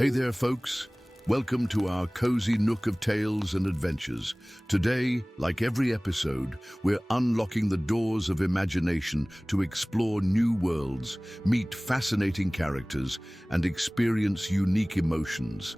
Hey there, folks. Welcome to our cozy nook of tales and adventures. Today, like every episode, we're unlocking the doors of imagination to explore new worlds, meet fascinating characters, and experience unique emotions.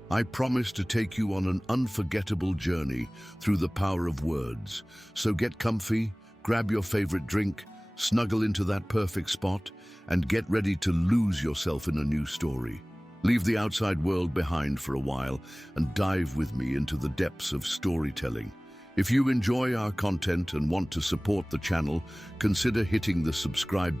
I promise to take you on an unforgettable journey through the power of words. So get comfy, grab your favorite drink, snuggle into that perfect spot, and get ready to lose yourself in a new story. Leave the outside world behind for a while and dive with me into the depths of storytelling. If you enjoy our content and want to support the channel, consider hitting the subscribe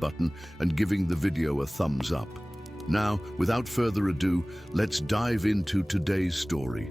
button and giving the video a thumbs up. Now, without further ado, let's dive into today's story.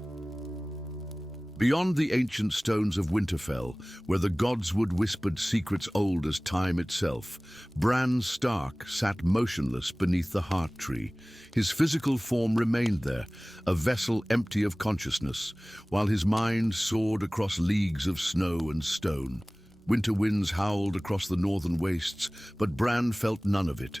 Beyond the ancient stones of Winterfell, where the godswood whispered secrets old as time itself, Bran Stark sat motionless beneath the heart tree. His physical form remained there, a vessel empty of consciousness, while his mind soared across leagues of snow and stone. Winter winds howled across the northern wastes, but Bran felt none of it.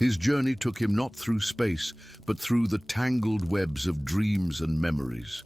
His journey took him not through space, but through the tangled webs of dreams and memories.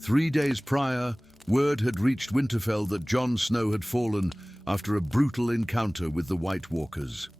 3 days prior, word had reached Winterfell that Jon Snow had fallen after a brutal encounter with the White Walkers.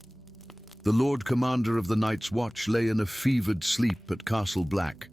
The Lord Commander of the Night's Watch lay in a fevered sleep at Castle Black,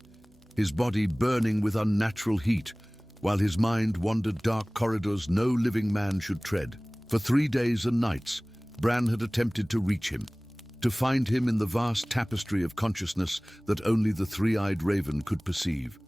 his body burning with unnatural heat, while his mind wandered dark corridors no living man should tread. For 3 days and nights, Bran had attempted to reach him, to find him in the vast tapestry of consciousness that only the three-eyed raven could perceive.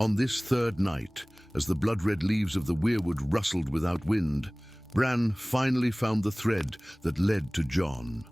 On this third night, as the blood-red leaves of the weirwood rustled without wind, Bran finally found the thread that led to Jon.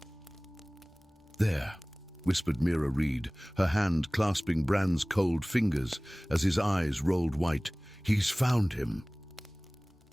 "There," whispered Meera Reed, her hand clasping Bran's cold fingers as his eyes rolled white. "He's found him."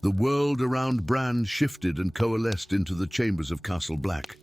The world around Bran shifted and coalesced into the chambers of Castle Black.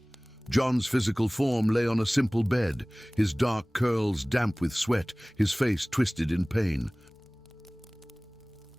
Jon's physical form lay on a simple bed, his dark curls damp with sweat, his face twisted in pain.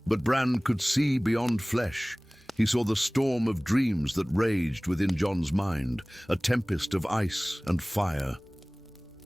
But Bran could see beyond flesh. He saw the storm of dreams that raged within Jon's mind, a tempest of ice and fire.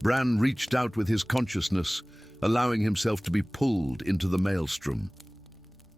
Bran reached out with his consciousness, allowing himself to be pulled into the maelstrom.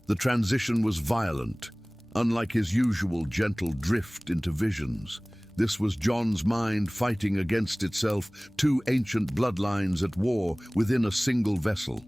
The transition was violent, unlike his usual gentle drift into visions. This was Jon's mind fighting against itself, two ancient bloodlines at war within a single vessel.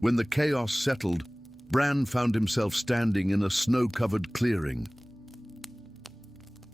When the chaos settled, Bran found himself standing in a snow-covered clearing.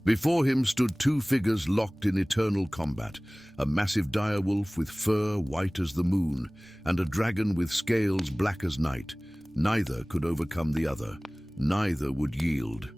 Before him stood two figures locked in eternal combat, a massive direwolf with fur white as the moon, and a dragon with scales black as night. Neither could overcome the other. Neither would yield.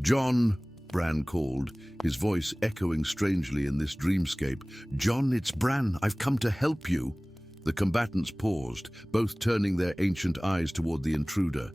"Jon," Bran called, his voice echoing strangely in this dreamscape. "Jon, it's Bran. I've come to help you." The combatants paused, both turning their ancient eyes toward the intruder.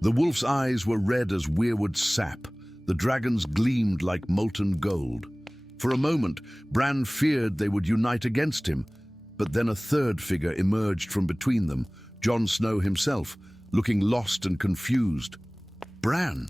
The wolf's eyes were red as weirwood sap. The dragon's gleamed like molten gold. For a moment, Bran feared they would unite against him, but then a third figure emerged from between them, Jon Snow himself, looking lost and confused. "Bran!"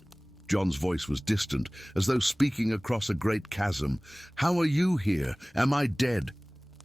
Jon's voice was distant, as though speaking across a great chasm. "How are you here? Am I dead?"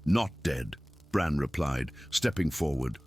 "Not dead," Bran replied, stepping forward.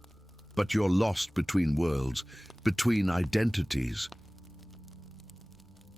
"But you're lost between worlds, between identities.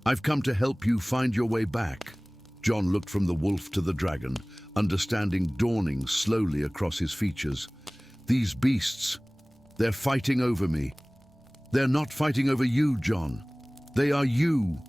I've come to help you find your way back." Jon looked from the wolf to the dragon, understanding dawning slowly across his features. "These beasts, they're fighting over me." "They're not fighting over you, Jon. They are you."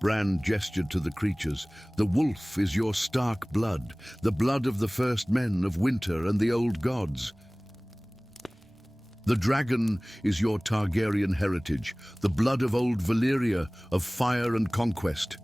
Bran gestured to the creatures. "The wolf is your Stark blood, the blood of the first men of winter and the old gods. The dragon is your Targaryen heritage, the blood of old Valyria, of fire and conquest."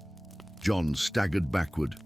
Jon staggered backward.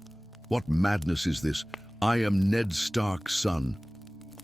"What madness is this? I am Ned Stark's son."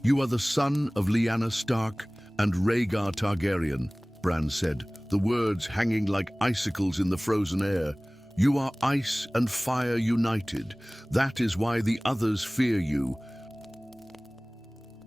"You are the son of Lyanna Stark and Rhaegar Targaryen," Bran said, the words hanging like icicles in the frozen air. "You are ice and fire united. That is why the others fear you.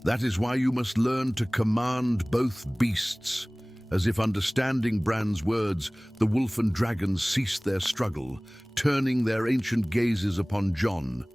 That is why you must learn to command both beasts." As if understanding Bran's words, the wolf and dragon ceased their struggle, turning their ancient gazes upon Jon.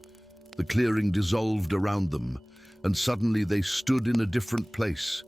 The clearing dissolved around them, and suddenly they stood in a different place.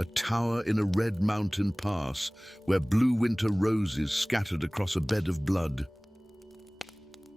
A tower in a red mountain pass, where blue winter roses scattered across a bed of blood.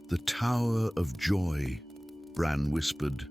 "The Tower of Joy," Bran whispered.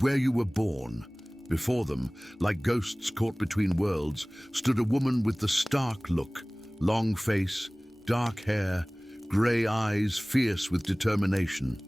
"Where you were born." Before them, like ghosts caught between worlds, stood a woman with the stark look, long face, dark hair, grey eyes fierce with determination.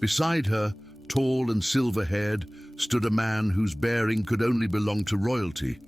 Beside her, tall and silver-haired, stood a man whose bearing could only belong to royalty,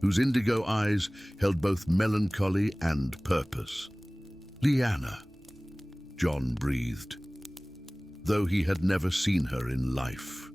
whose indigo eyes held both melancholy and purpose. "Lyanna," Jon breathed, though he had never seen her in life.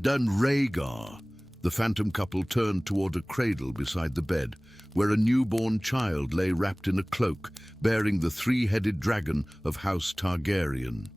"Dun Rhaegar," the phantom couple turned toward a cradle beside the bed, where a newborn child lay wrapped in a cloak, bearing the three-headed dragon of House Targaryen.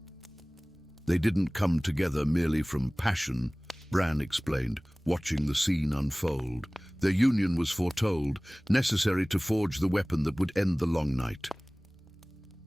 "They didn't come together merely from passion," Bran explained, watching the scene unfold. "Their union was foretold, necessary to forge the weapon that would end the long night."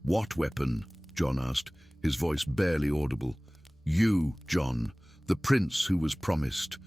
"What weapon?" Jon asked, his voice barely audible. "You, Jon, the prince who was promised."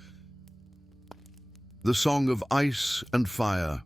"The song of ice and fire."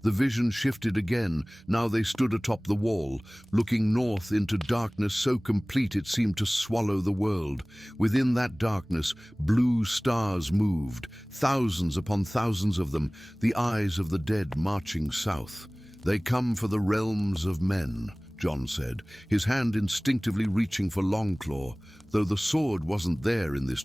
The vision shifted again. Now they stood atop the wall, looking north into darkness so complete it seemed to swallow the world. Within that darkness, blue stars moved, thousands upon thousands of them, the eyes of the dead marching south. "They come for the realms of men," Jon said, his hand instinctively reaching for Longclaw, though the sword wasn't there in this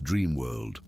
dream world.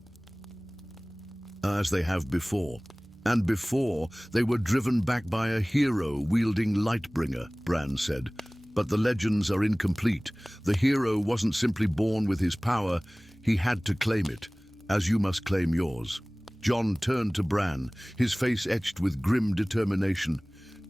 "As they have before. And before, they were driven back by a hero wielding Lightbringer," Bran said. "But the legends are incomplete. The hero wasn't simply born with his power, he had to claim it, as you must claim yours." Jon turned to Bran, his face etched with grim determination.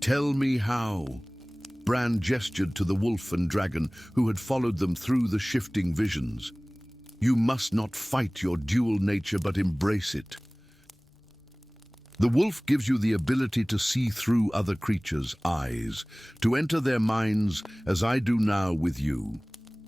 "Tell me how." Bran gestured to the wolf and dragon who had followed them through the shifting visions. "You must not fight your dual nature, but embrace it. The wolf gives you the ability to see through other creatures' eyes, to enter their minds as I do now with you.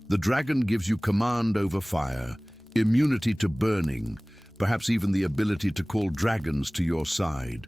The dragon gives you command over fire, immunity to burning, perhaps even the ability to call dragons to your side.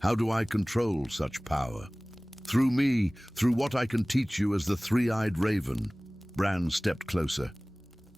How do I control such power? Through me, through what I can teach you as the three-eyed raven." Bran stepped closer.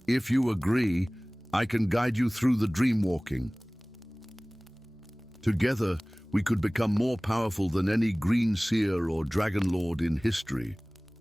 "If you agree, I can guide you through the dreamwalking. Together, we could become more powerful than any green seer or dragon lord in history."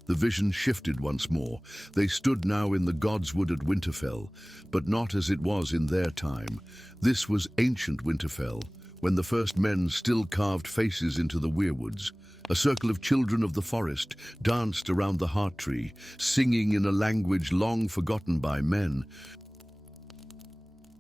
The vision shifted once more. They stood now in the Godswood at Winterfell, but not as it was in their time. This was ancient Winterfell, when the first men still carved faces into the weirwoods. A circle of children of the forest danced around the heart tree, singing in a language long forgotten by men.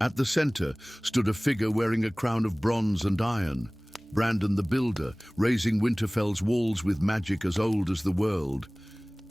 At the center stood a figure wearing a crown of bronze and iron, Brandon the Builder, raising Winterfell's walls with magic as old as the world.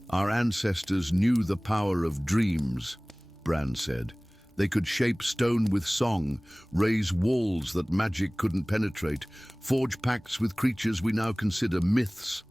"Our ancestors knew the power of dreams," Bran said. "They could shape stone with song, raise walls that magic couldn't penetrate, forge pacts with creatures we now consider myths."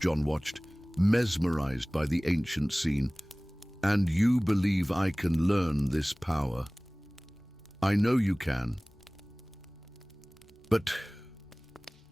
Jon watched, mesmerized by the ancient scene. "And you believe I can learn this power?" "I know you can." "But..."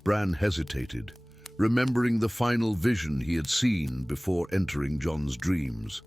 Bran hesitated, remembering the final vision he had seen before entering Jon's dreams.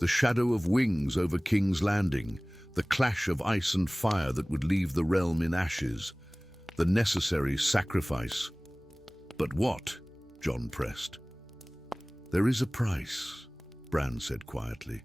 The shadow of wings over King's Landing, the clash of ice and fire that would leave the realm in ashes, the necessary sacrifice. "But what?" Jon pressed. "There is a price," Bran said quietly.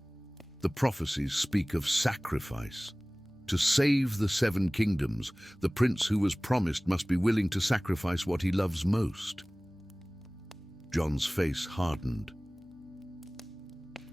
"The prophecies speak of sacrifice. To save the Seven Kingdoms, the prince who was promised must be willing to sacrifice what he loves most." Jon's face hardened.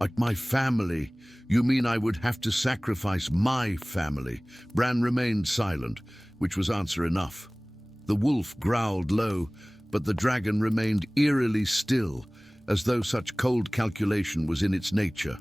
"Like my family? You mean I would have to sacrifice my family?" Bran remained silent, which was answer enough. The wolf growled low, but the dragon remained eerily still, as though such cold calculation was in its nature.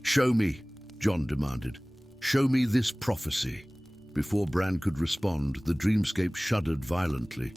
"Show me," Jon demanded. "Show me this prophecy." Before Bran could respond, the dreamscape shuddered violently.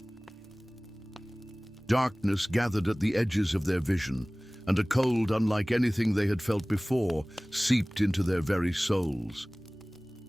Darkness gathered at the edges of their vision, and a cold unlike anything they had felt before seeped into their very souls.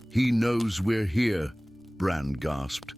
"He knows we're here," Bran gasped.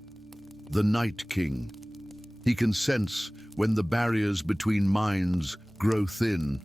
"The Night King. He can sense when the barriers between minds grow thin."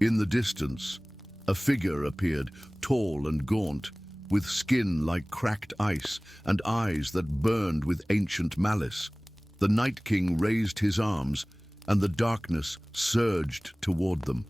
In the distance, a figure appeared, tall and gaunt, with skin like cracked ice and eyes that burned with ancient malice. The Night King raised his arms, and the darkness surged toward them.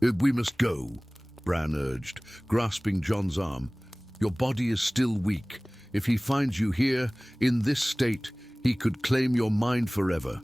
"We must go," Bran urged, grasping Jon's arm. "Your body is still weak. If he finds you here, in this state, he could claim your mind forever."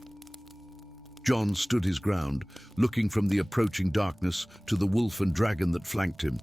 Jon stood his ground, looking from the approaching darkness to the wolf and dragon that flanked him.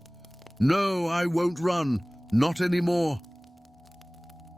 "No, I won't run. Not anymore."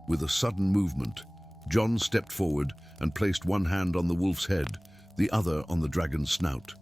With a sudden movement, Jon stepped forward and placed one hand on the wolf's head, the other on the dragon's snout.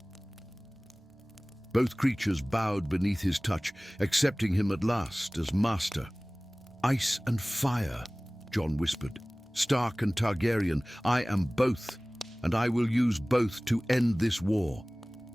Both creatures bowed beneath his touch, accepting him at last as master. "Ice and fire," Jon whispered. "Stark and Targaryen, I am both, and I will use both to end this war."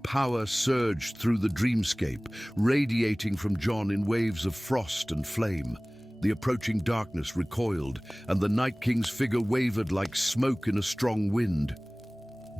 Power surged through the dreamscape, radiating from Jon in waves of frost and flame. The approaching darkness recoiled, and the Night King's figure wavered like smoke in a strong wind.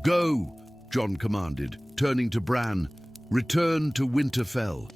"Go," Jon commanded, turning to Bran. "Return to Winterfell.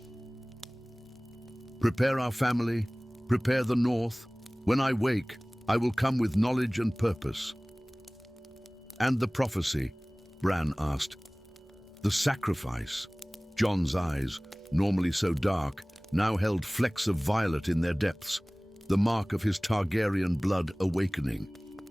Prepare our family, prepare the North. When I wake, I will come with knowledge and purpose." "And the prophecy?" Bran asked. "The sacrifice." Jon's eyes, normally so dark, now held flecks of violet in their depths, the mark of his Targaryen blood awakening.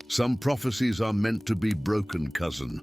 "Some prophecies are meant to be broken, cousin.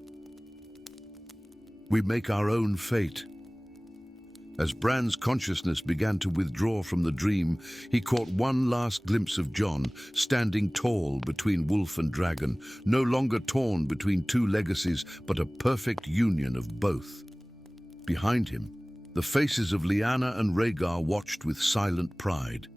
We make our own fate." As Bran's consciousness began to withdraw from the dream, he caught one last glimpse of Jon, standing tall between wolf and dragon, no longer torn between two legacies, but a perfect union of both. Behind him, the faces of Lyanna and Rhaegar watched with silent pride.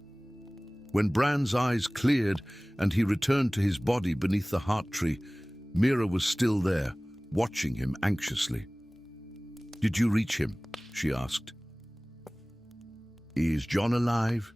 When Bran's eyes cleared and he returned to his body beneath the heart tree, Meera was still there, watching him anxiously. "Did you reach him?" she asked. "Is Jon alive?"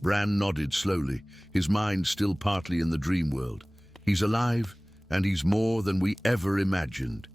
Bran nodded slowly, his mind still partly in the dream world. "He's alive, and he's more than we ever imagined."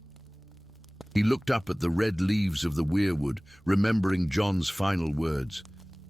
He looked up at the red leaves of the weirwood, remembering Jon's final words.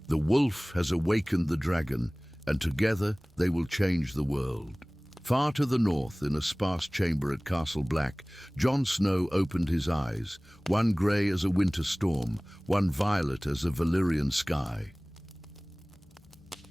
"The wolf has awakened the dragon, and together they will change the world." Far to the north, in a sparse chamber at Castle Black, Jon Snow opened his eyes, one grey as a winter storm, one violet as a Valyrian sky.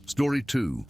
Story 2.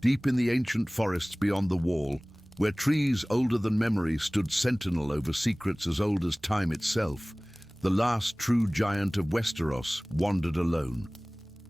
Deep in the ancient forests beyond the wall, where trees older than memory stood sentinel over secrets as old as time itself, the last true giant of Westeros wandered alone.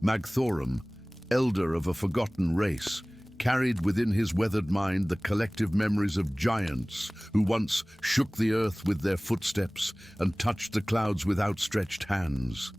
Magthorum, elder of a forgotten race, carried within his weathered mind the collective memories of giants who once shook the earth with their footsteps and touched the clouds with outstretched hands.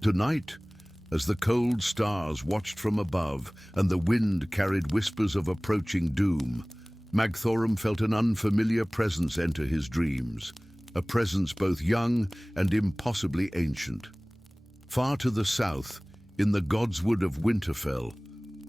Tonight, as the cold stars watched from above and the wind carried whispers of approaching doom, Magthorum felt an unfamiliar presence enter his dreams, a presence both young and impossibly ancient. Far to the south, in the godswood of Winterfell,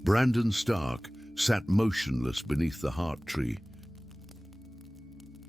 Brandon Stark sat motionless beneath the heart tree.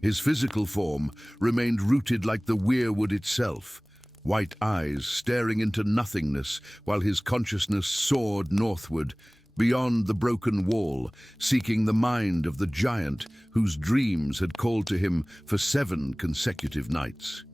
His physical form remained rooted like the weirwood itself, white eyes staring into nothingness while his consciousness soared northward, beyond the broken wall, seeking the mind of the giant whose dreams had called to him for 7 consecutive nights.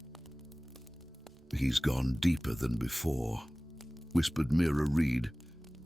"He's gone deeper than before," whispered Meera Reed,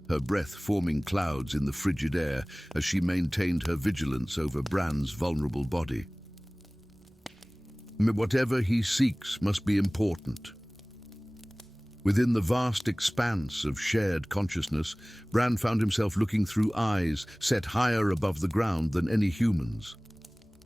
her breath forming clouds in the frigid air as she maintained her vigilance over Bran's vulnerable body. "Whatever he seeks must be important." Within the vast expanse of shared consciousness, Bran found himself looking through eyes set higher above the ground than any human's.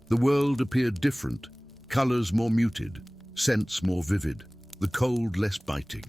The world appeared different, colors more muted, scents more vivid, the cold less biting.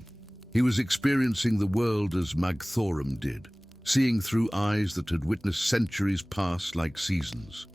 He was experiencing the world as Magthorum did, seeing through eyes that had witnessed centuries pass like seasons.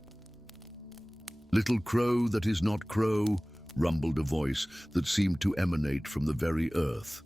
"Little crow that is not crow," rumbled a voice that seemed to emanate from the very earth.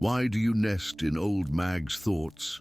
"Why do you nest in old Mag's thoughts?"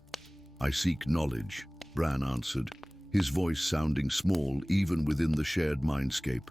"I seek knowledge," Bran answered, his voice sounding small even within the shared mindscape.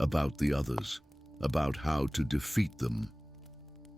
"About the others, about how to defeat them."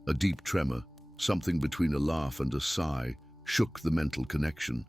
A deep tremor, something between a laugh and a sigh, shook the mental connection.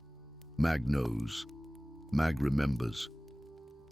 Mag knows. Mag remembers.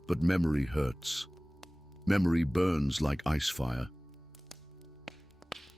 But memory hurts. Memory burns like ice fire.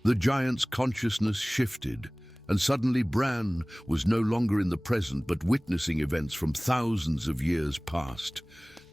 The giant's consciousness shifted, and suddenly Bran was no longer in the present but witnessing events from thousands of years past.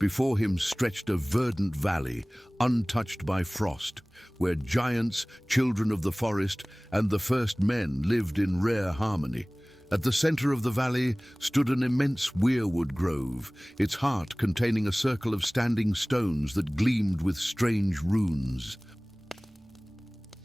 Before him stretched a verdant valley, untouched by frost, where giants, children of the forest, and the first men lived in rare harmony. At the center of the valley stood an immense weirwood grove, its heart containing a circle of standing stones that gleamed with strange runes.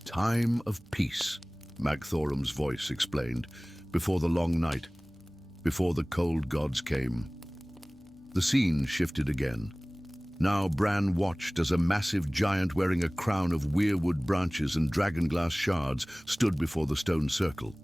"Time of peace," Magthorum's voice explained, "before the long night, before the cold gods came." The scene shifted again. Now Bran watched as a massive giant wearing a crown of weirwood branches and dragonglass shards stood before the stone circle.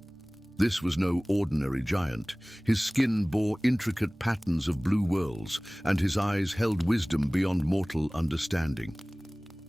This was no ordinary giant. His skin bore intricate patterns of blue whorls, and his eyes held wisdom beyond mortal understanding.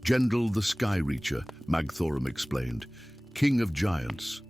"Gendel the Sky Reacher," Magthorum explained, "king of giants.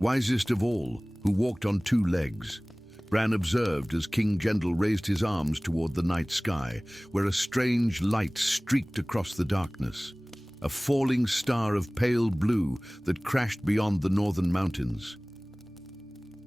Wisest of all, who walked on two legs." Bran observed as King Gendel raised his arms toward the night sky, where a strange light streaked across the darkness. A falling star of pale blue that crashed beyond the northern mountains.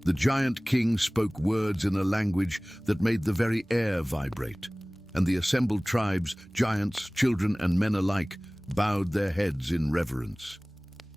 The giant king spoke words in a language that made the very air vibrate, and the assembled tribes, giants, children, and men alike, bowed their heads in reverence.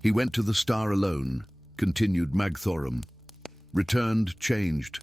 "He went to the star alone," continued Magthorum. "Returned changed.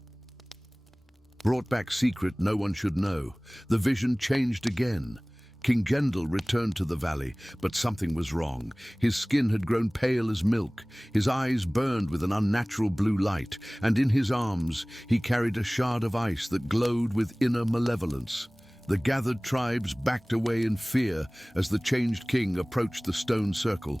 Brought back secret no one should know. The vision changed again. King Gendel returned to the valley, but something was wrong. His skin had grown pale as milk, his eyes burned with an unnatural blue light, and in his arms he carried a shard of ice that glowed with inner malevolence. The gathered tribes backed away in fear as the changed king approached the stone circle.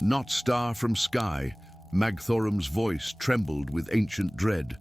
"Not star from sky," Magthorum's voice trembled with ancient dread.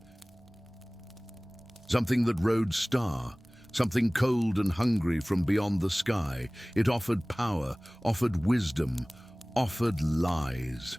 "Something that rode star. Something cold and hungry from beyond the sky. It offered power, offered wisdom, offered lies."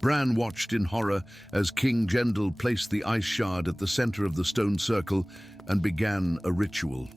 Bran watched in horror as King Gendel placed the ice shard at the center of the stone circle and began a ritual.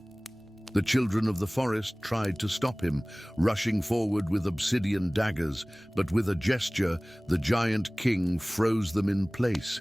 The children of the forest tried to stop him, rushing forward with obsidian daggers, but with a gesture, the giant king froze them in place.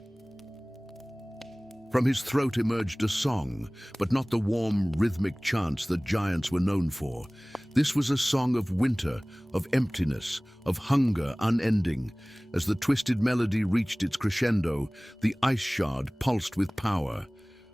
From his throat emerged a song, but not the warm, rhythmic chants that giants were known for. This was a song of winter, of emptiness, of hunger unending. As the twisted melody reached its crescendo, the ice shard pulsed with power.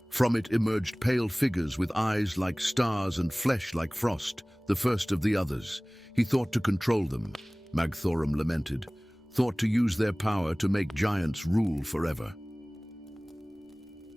From it emerged pale figures with eyes like stars and flesh like frost, the first of the others. He thought to control them, Magthorum lamented, thought to use their power to make giants rule forever.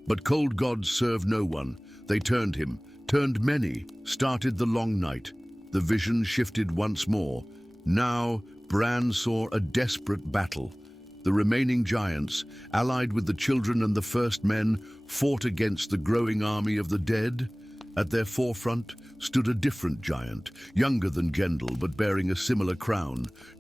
But cold gods serve no one. They turned him, turned many, started the long night. The vision shifted once more. Now, Bran saw a desperate battle. The remaining giants, allied with the children and the first men, fought against the growing army of the dead. At their forefront stood a different giant, younger than Gendel but bearing a similar crown,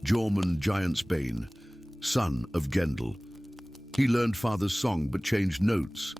Jormund Giantsbane, son of Gendel. He learned father's song but changed notes.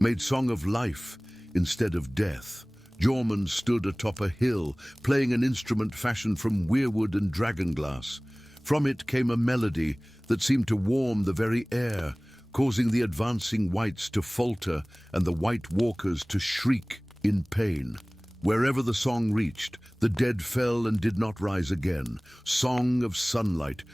Made song of life instead of death. Jormund stood atop a hill, playing an instrument fashioned from weirwood and dragonglass. From it came a melody that seemed to warm the very air, causing the advancing whites to falter and the white walkers to shriek in pain. Wherever the song reached, the dead fell and did not rise again. Song of sunlight,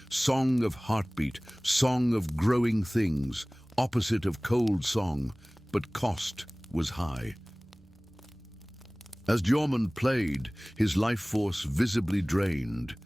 song of heartbeat, song of growing things, opposite of cold song, but cost was high. As Jormund played, his life force visibly drained.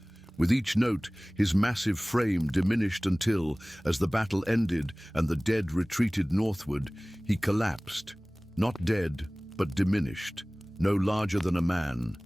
With each note, his massive frame diminished until, as the battle ended and the dead retreated northward, he collapsed. Not dead, but diminished, no larger than a man.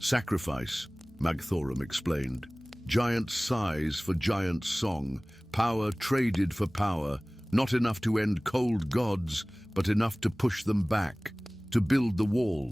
Sacrifice, Magthorum explained. Giant size for giant song, power traded for power, not enough to end cold gods, but enough to push them back, to build the wall.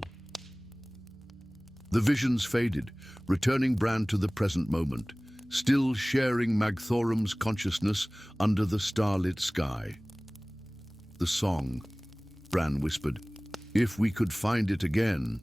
The visions faded, returning Bran to the present moment, still sharing Magthorum's consciousness under the starlit sky. The song, Bran whispered. If we could find it again.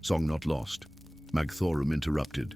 Song not lost, Magthorum interrupted.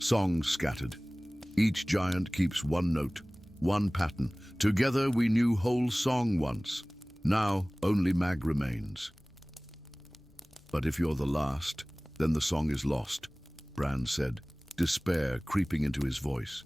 Song scattered. Each giant keeps one note, one pattern. Together we knew whole song once. Now only Mag remains. But if you're the last, then the song is lost, Bran said, despair creeping into his voice.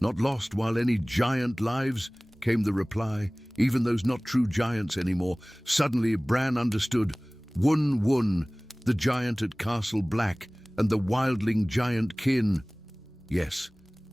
Not lost while any giant lives, came the reply, even those not true giants anymore. Suddenly Bran understood. Wun, the giant at Castle Black, and the wildling giant kin. Yes,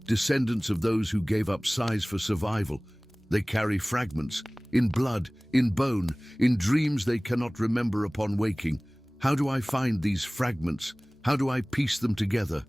descendants of those who gave up size for survival. They carry fragments, in blood, in bone, in dreams they cannot remember upon waking. How do I find these fragments? How do I piece them together?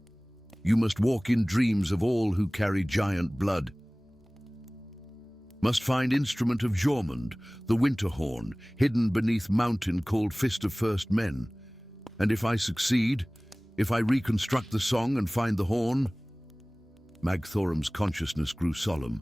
You must walk in dreams of all who carry giant blood. Must find instrument of Jormund, the winter horn, hidden beneath mountain called Fist of First Men. And if I succeed, if I reconstruct the song and find the horn, Magthorum's consciousness grew solemn.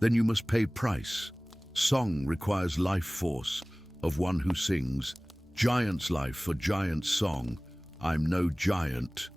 Then you must pay price. Song requires life force of one who sings. Giant's life for giant's song. I'm no giant,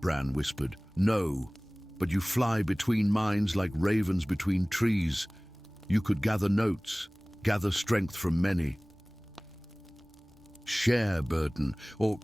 Bran whispered. No, but you fly between minds like ravens between trees. You could gather notes, gather strength from many. Share burden, or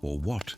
what?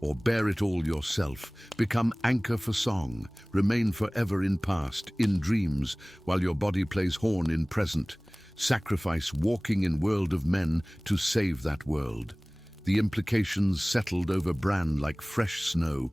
Or bear it all yourself. Become anchor for song. Remain forever in past, in dreams, while your body plays horn in present. Sacrifice walking in world of men to save that world. The implications settled over Bran like fresh snow.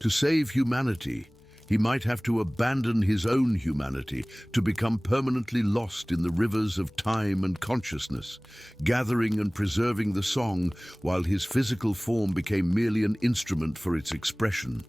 To save humanity, he might have to abandon his own humanity, to become permanently lost in the rivers of time and consciousness, gathering and preserving the song while his physical form became merely an instrument for its expression.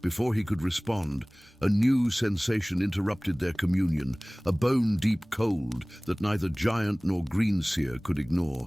Before he could respond, a new sensation interrupted their communion, a bone-deep cold that neither giant nor greenseer could ignore.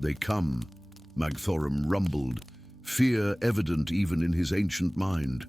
They come, Magthorum rumbled, fear evident even in his ancient mind.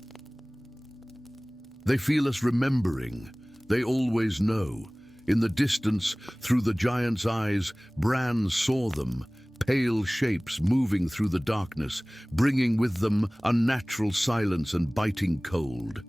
They feel us remembering. They always know. In the distance, through the giant's eyes, Bran saw them, pale shapes moving through the darkness, bringing with them unnatural silence and biting cold.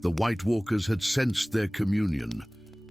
The White Walkers had sensed their communion,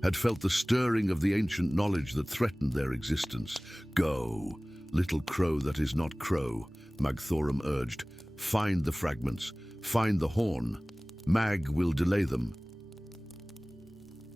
had felt the stirring of the ancient knowledge that threatened their existence. Go, little crow that is not crow, Magthorum urged. Find the fragments, find the horn. Mag will delay them.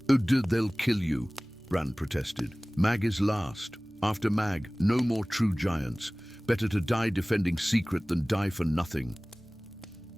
They'll kill you, Bran protested. Mag is last. After Mag, no more true giants. Better to die defending secret than die for nothing.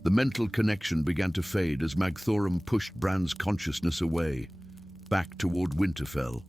The mental connection began to fade as Magthorum pushed Bran's consciousness away, back toward Winterfell.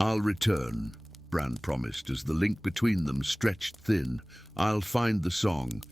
I'll return, Bran promised as the link between them stretched thin. I'll find the song.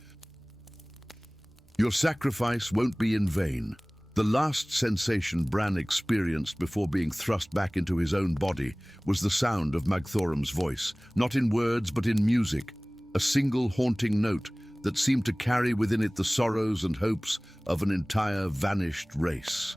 Your sacrifice won't be in vain. The last sensation Bran experienced before being thrust back into his own body was the sound of Magthorum's voice, not in words but in music, a single haunting note that seemed to carry within it the sorrows and hopes of an entire vanished race.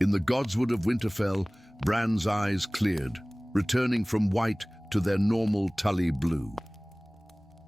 In the godswood of Winterfell, Bran's eyes cleared, returning from white to their normal Tully blue.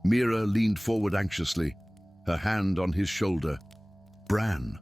Mira leaned forward anxiously, her hand on his shoulder. Bran,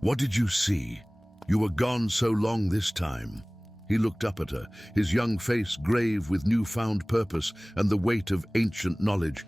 what did you see? You were gone so long this time. He looked up at her, his young face grave with newfound purpose and the weight of ancient knowledge.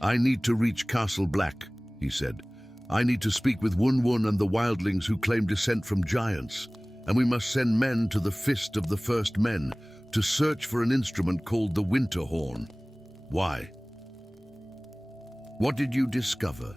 I need to reach Castle Black, he said. I need to speak with Wun and the wildlings who claim descent from giants. And we must send men to the Fist of the First Men to search for an instrument called the Winter Horn. Why? What did you discover?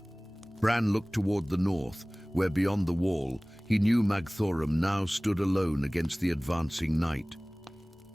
Bran looked toward the north, where beyond the wall, he knew Magthorum now stood alone against the advancing night.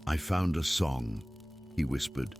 I found a song, he whispered.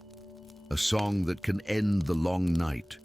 A song that can end the long night,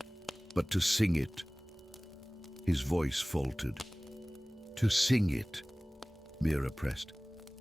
but to sing it. His voice faltered. To sing it, Mira pressed.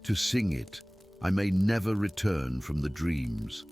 To sing it, I may never return from the dreams.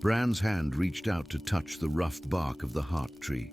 Bran's hand reached out to touch the rough bark of the heart tree.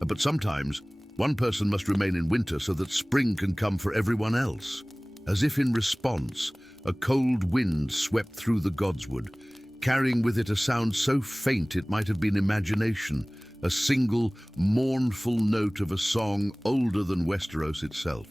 But sometimes, one person must remain in winter so that spring can come for everyone else. As if in response, a cold wind swept through the godswood, carrying with it a sound so faint it might have been imagination, a single, mournful note of a song older than Westeros itself.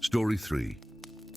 Story 3.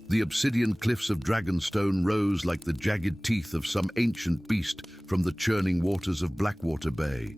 The obsidian cliffs of Dragonstone rose like the jagged teeth of some ancient beast from the churning waters of Blackwater Bay.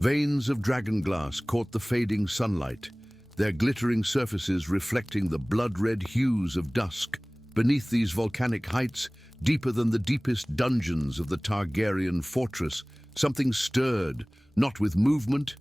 Veins of dragonglass caught the fading sunlight, their glittering surfaces reflecting the blood-red hues of dusk. Beneath these volcanic heights, deeper than the deepest dungeons of the Targaryen fortress, something stirred, not with movement,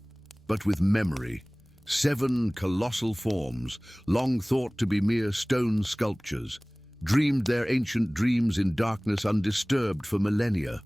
but with memory. 7 colossal forms, long thought to be mere stone sculptures, dreamed their ancient dreams in darkness undisturbed for millennia.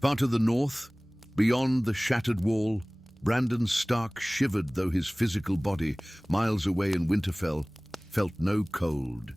Far to the north, beyond the shattered wall, Brandon Stark shivered though his physical body, miles away in Winterfell, felt no cold.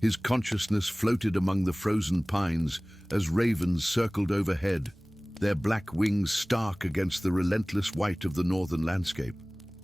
His consciousness floated among the frozen pines as ravens circled overhead, their black wings stark against the relentless white of the northern landscape.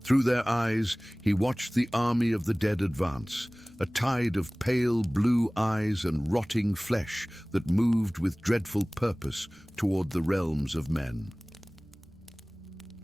Through their eyes, he watched the army of the dead advance, a tide of pale blue eyes and rotting flesh that moved with dreadful purpose toward the realms of men.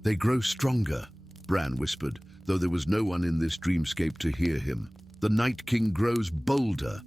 They grow stronger, Bran whispered, though there was no one in this dreamscape to hear him. The Night King grows bolder.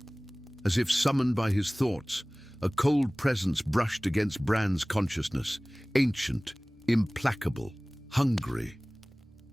As if summoned by his thoughts, a cold presence brushed against Bran's consciousness, ancient, implacable, hungry.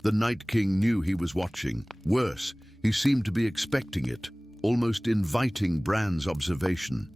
The Night King knew he was watching. Worse, he seemed to be expecting it, almost inviting Bran's observation.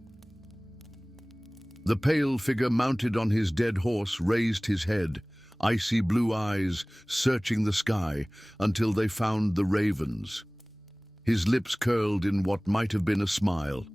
The pale figure mounted on his dead horse raised his head, icy blue eyes searching the sky until they found the ravens. His lips curled in what might have been a smile.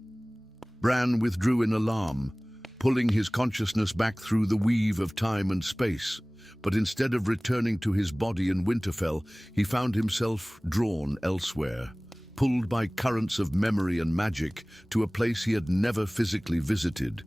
Bran withdrew in alarm, pulling his consciousness back through the weave of time and space. But instead of returning to his body in Winterfell, he found himself drawn elsewhere, pulled by currents of memory and magic to a place he had never physically visited,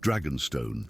Dragonstone.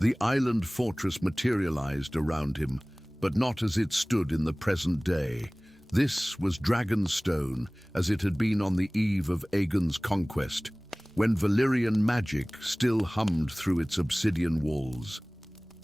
The island fortress materialized around him, but not as it stood in the present day. This was Dragonstone as it had been on the eve of Aegon's conquest, when Valyrian magic still hummed through its obsidian walls.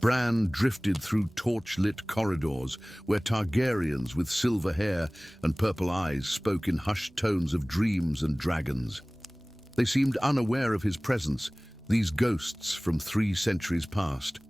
Bran drifted through torch-lit corridors where Targaryens with silver hair and purple eyes spoke in hushed tones of dreams and dragons. They seemed unaware of his presence, these ghosts from 3 centuries past.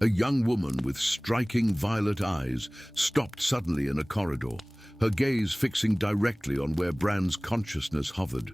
A young woman with striking violet eyes stopped suddenly in a corridor, her gaze fixing directly on where Bran's consciousness hovered.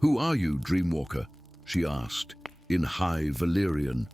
"Who are you, Dreamwalker?" she asked, in high Valyrian,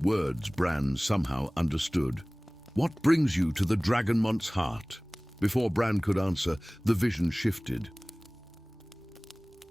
words Bran somehow understood. "What brings you to the Dragonmont's heart?" Before Bran could answer, the vision shifted.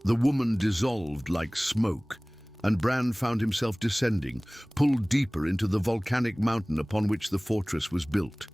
The woman dissolved like smoke, and Bran found himself descending, pulled deeper into the volcanic mountain upon which the fortress was built.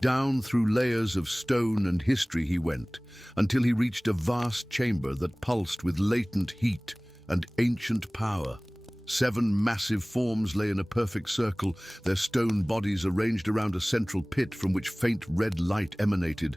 Down through layers of stone and history he went, until he reached a vast chamber that pulsed with latent heat and ancient power. 7 massive forms lay in a perfect circle, their stone bodies arranged around a central pit from which faint red light emanated.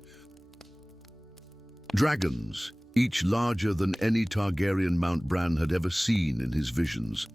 Dragons, each larger than any Targaryen Mount Bran had ever seen in his visions,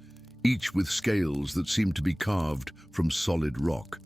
each with scales that seemed to be carved from solid rock.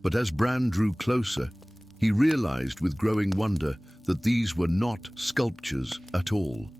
But as Bran drew closer, he realized with growing wonder that these were not sculptures at all.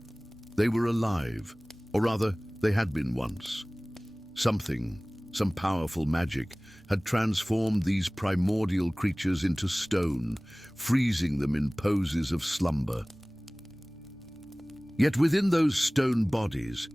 They were alive, or rather, they had been once. Some powerful magic, had transformed these primordial creatures into stone, freezing them in poses of slumber. Yet within those stone bodies,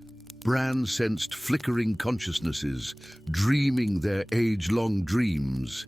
Bran sensed flickering consciousnesses, dreaming their age-long dreams.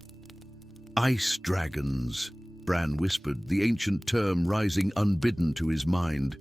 Ice dragons, Bran whispered, the ancient term rising unbidden to his mind.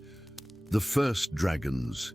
The first dragons.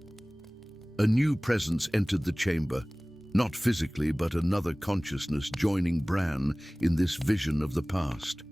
A new presence entered the chamber, not physically but another consciousness joining Bran in this vision of the past.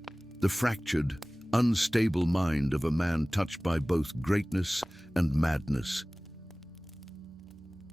The fractured, unstable mind of a man touched by both greatness and madness.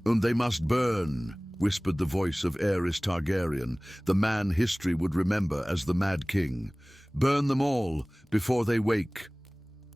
"And they must burn," whispered the voice of Aerys Targaryen, the man history would remember as the Mad King. "Burn them all before they wake."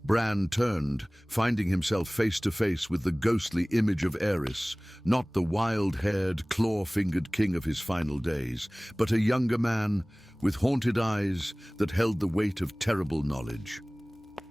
Bran turned, finding himself face to face with the ghostly image of Aerys, not the wild-haired, claw-fingered king of his final days, but a younger man with haunted eyes that held the weight of terrible knowledge.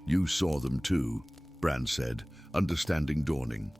"You saw them too," Bran said, understanding dawning.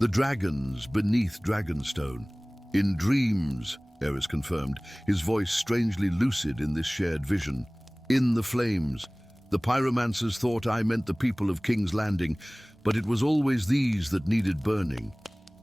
"The dragons beneath Dragonstone. In dreams," Aerys confirmed, his voice strangely lucid in this shared vision. "In the flames. The pyromancers thought I meant the people of King's Landing, but it was always these that needed burning.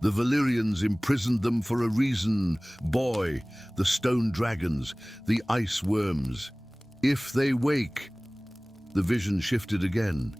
The Valyrians imprisoned them for a reason. Boy, the stone dragons, the ice worms. If they wake..." The vision shifted again.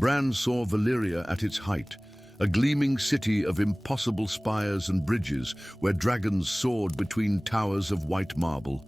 Bran saw Valyria at its height, a gleaming city of impossible spires and bridges where dragons soared between towers of white marble.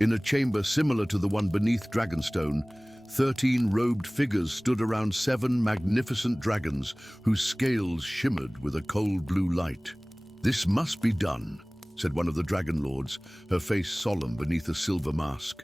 In a chamber similar to the one beneath Dragonstone, 13 robed figures stood around 7 magnificent dragons whose scales shimmered with a cold blue light. "This must be done," said one of the dragon lords, her face solemn beneath a silver mask.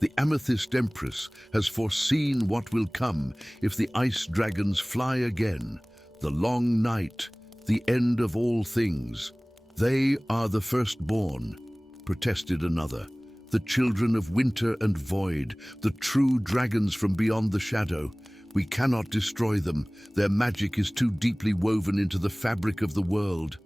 "The Amethyst Empress has foreseen what will come if the ice dragons fly again. The long night, the end of all things. They are the firstborn," protested another. "The children of winter and void, the true dragons from beyond the shadow. We cannot destroy them. Their magic is too deeply woven into the fabric of the world."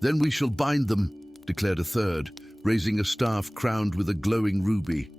"Then we shall bind them," declared a third, raising a staff crowned with a glowing ruby.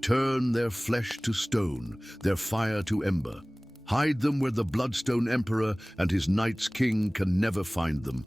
"Turn their flesh to stone, their fire to ember. Hide them where the Bloodstone Emperor and his Night's King can never find them."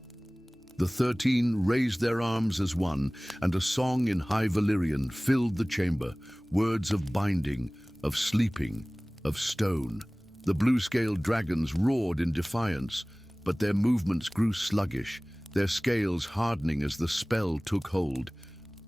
The 13 raised their arms as one, and a song in High Valyrian filled the chamber, words of binding, of sleeping, of stone. The blue-scaled dragons roared in defiance, but their movements grew sluggish, their scales hardening as the spell took hold.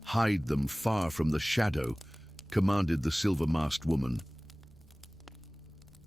"Hide them far from the shadow," commanded the silver-masked woman.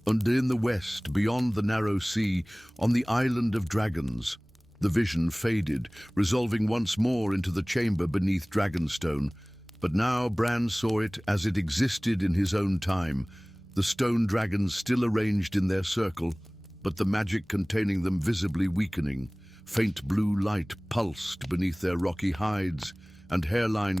And in the west, beyond the narrow sea, on the island of dragons, the vision faded, resolving once more into the chamber beneath Dragonstone. But now Bran saw it as it existed in his own time, the stone dragons still arranged in their circle, but the magic containing them visibly weakening. Faint blue light pulsed beneath their rocky hides, and hairline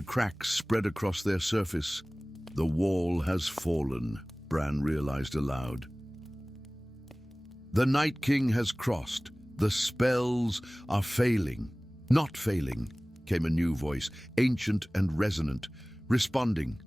cracks spread across their surface. "The wall has fallen," Bran realized aloud. "The Night King has crossed. The spells are failing." "Not failing," came a new voice, ancient and resonant, responding.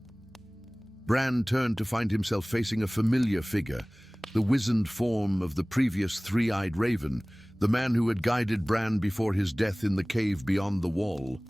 Bran turned to find himself facing a familiar figure, the wizened form of the previous three-eyed raven, the man who had guided Bran before his death in the cave beyond the wall.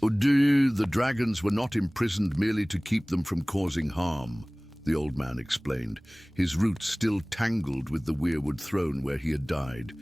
"The dragons were not imprisoned merely to keep them from causing harm," the old man explained, his roots still tangled with the weirwood throne where he had died.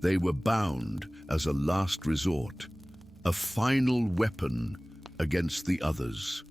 "They were bound as a last resort, a final weapon against the others."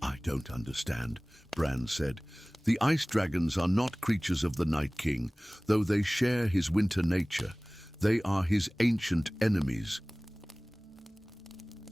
"I don't understand," Bran said. "The ice dragons are not creatures of the Night King, though they share his winter nature. They are his ancient enemies.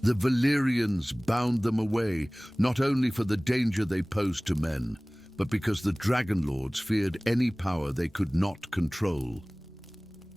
The Valyrians bound them away, not only for the danger they posed to men, but because the Dragon Lords feared any power they could not control.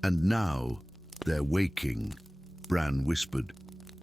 And now they're waking," Bran whispered,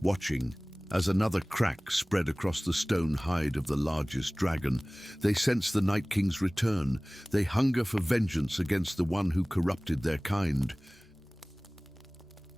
watching as another crack spread across the stone hide of the largest dragon. They sense the Night King's return. They hunger for vengeance against the one who corrupted their kind.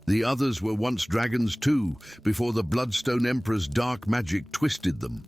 The others were once dragons too, before the Bloodstone Emperor's dark magic twisted them.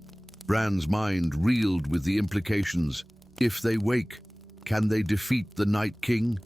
Bran's mind reeled with the implications. If they wake, can they defeat the Night King?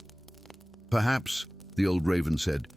Perhaps, the old raven said,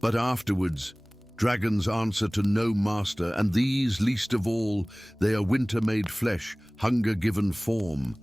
but afterwards, dragons answer to no master, and these, least of all, they are winter-made flesh, hunger-given form.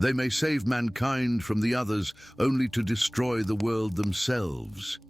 They may save mankind from the others, only to destroy the world themselves.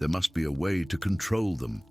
There must be a way to control them,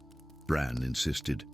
Bran insisted.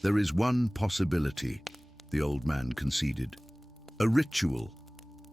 There is one possibility, the old man conceded. A ritual.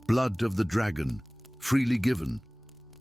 Blood of the dragon, freely given.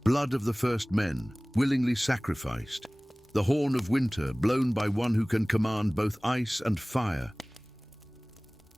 Blood of the first men, willingly sacrificed. The horn of winter, blown by one who can command both ice and fire.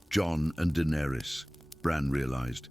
Jon and Daenerys, Bran realized.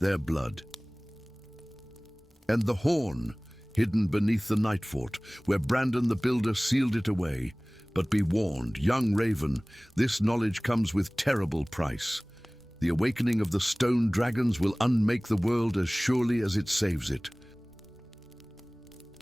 Their blood. And the horn, hidden beneath the Night Fort, where Brandon the Builder sealed it away. But be warned, young raven, this knowledge comes with terrible price. The awakening of the stone dragons will unmake the world as surely as it saves it.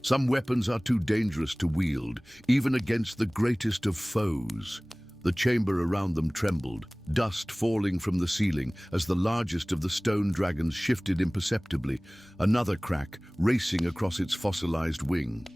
Some weapons are too dangerous to wield, even against the greatest of foes. The chamber around them trembled, dust falling from the ceiling as the largest of the stone dragons shifted imperceptibly, another crack racing across its fossilized wing.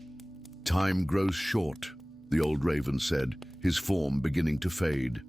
Time grows short, the old raven said, his form beginning to fade.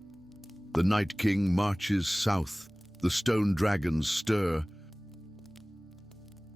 The Night King marches south, the stone dragons stir.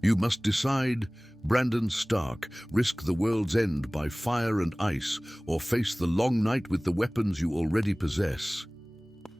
You must decide, Brandon Stark, risk the world's end by fire and ice, or face the long night with the weapons you already possess.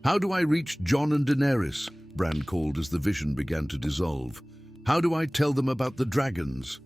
How do I reach Jon and Daenerys? Bran called as the vision began to dissolve. How do I tell them about the dragons?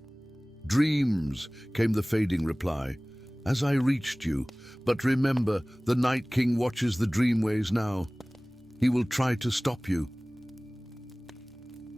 Dreams, came the fading reply. As I reached you, but remember, the Night King watches the dreamways now. He will try to stop you.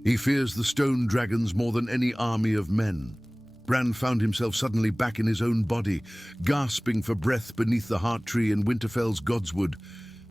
He fears the stone dragons more than any army of men. Bran found himself suddenly back in his own body, gasping for breath beneath the heart tree in Winterfell's godswood.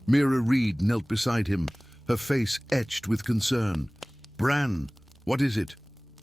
Mira Reed knelt beside him, her face etched with concern. Bran, what is it?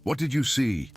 What did you see?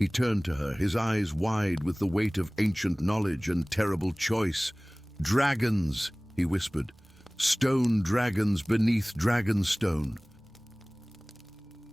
He turned to her, his eyes wide with the weight of ancient knowledge and terrible choice. Dragons, he whispered. Stone dragons beneath Dragonstone.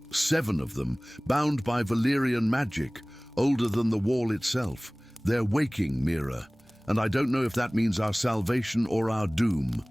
7 of them, bound by Valyrian magic, older than the wall itself. They're waking, Mira, and I don't know if that means our salvation or our doom.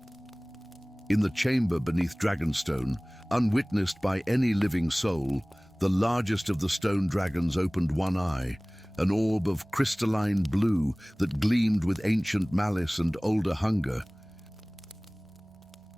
In the chamber beneath Dragonstone, unwitnessed by any living soul, the largest of the stone dragons opened one eye, an orb of crystalline blue that gleamed with ancient malice and older hunger.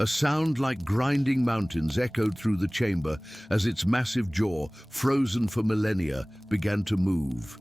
A sound like grinding mountains echoed through the chamber as its massive jaw, frozen for millennia, began to move.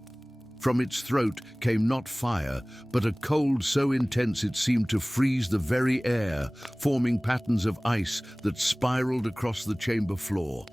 From its throat came not fire, but a cold so intense it seemed to freeze the very air, forming patterns of ice that spiraled across the chamber floor.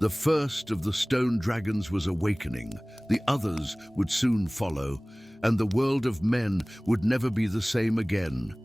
The first of the stone dragons was awakening. The others would soon follow, and the world of men would never be the same again.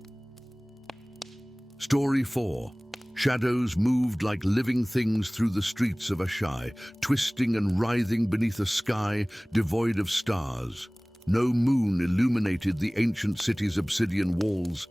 Story 4. Shadows moved like living things through the streets of Asshai, twisting and writhing beneath a sky devoid of stars. No moon illuminated the ancient city's obsidian walls,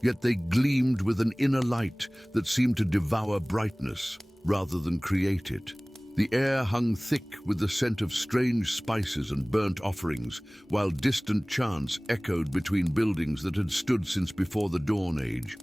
yet they gleamed with an inner light that seemed to devour brightness rather than create it. The air hung thick with the scent of strange spices and burnt offerings, while distant chants echoed between buildings that had stood since before the Dawn Age.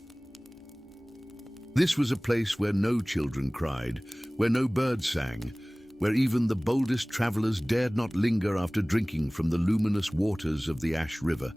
This was a place where no children cried, where no birds sang, where even the boldest travelers dared not linger after drinking from the luminous waters of the Ash River.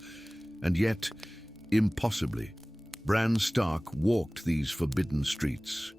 And yet, impossibly, Bran Stark walked these forbidden streets.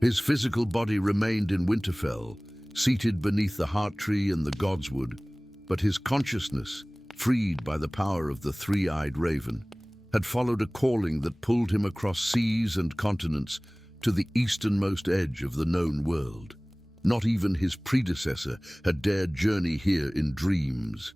His physical body remained in Winterfell, seated beneath the heart tree and the godswood, but his consciousness, freed by the power of the three-eyed raven, had followed a calling that pulled him across seas and continents to the easternmost edge of the known world. Not even his predecessor had dared journey here in dreams.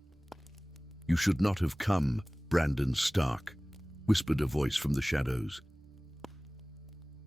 "You should not have come, Brandon Stark," whispered a voice from the shadows.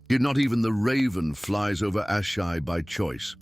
"Not even the raven flies over Asshai by choice."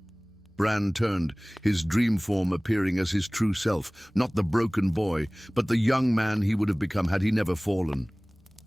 Bran turned, his dream form appearing as his true self, not the broken boy, but the young man he would have become had he never fallen.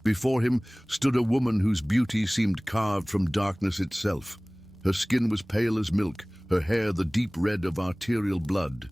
Before him stood a woman whose beauty seemed carved from darkness itself. Her skin was pale as milk, her hair the deep red of arterial blood.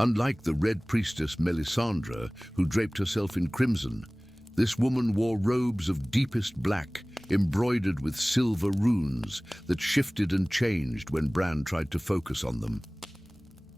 Unlike the red priestess Melisandre, who draped herself in crimson, this woman wore robes of deepest black, embroidered with silver runes that shifted and changed when Bran tried to focus on them.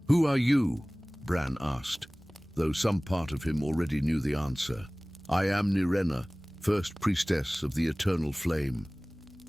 "Who are you?" Bran asked, though some part of him already knew the answer. "I am Nirena, first priestess of the eternal flame."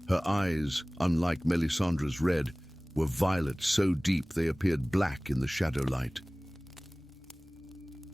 Her eyes, unlike Melisandre's red, were violet so deep they appeared black in the shadow light.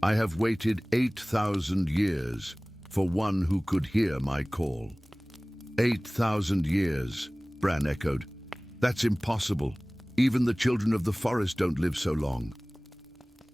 "I have waited 8,000 years for one who could hear my call." 8,000 years, Bran echoed. "That's impossible. Even the children of the forest don't live so long."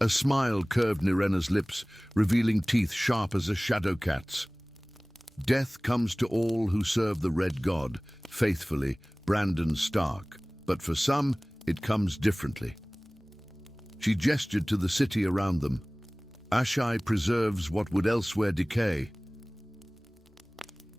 A smile curved Nirena's lips, revealing teeth sharp as a shadow cat's. "Death comes to all who serve the Red God, faithfully, Brandon Stark. But for some, it comes differently." She gestured to the city around them. "Asshai preserves what would elsewhere decay.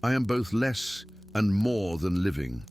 I am both less and more than living."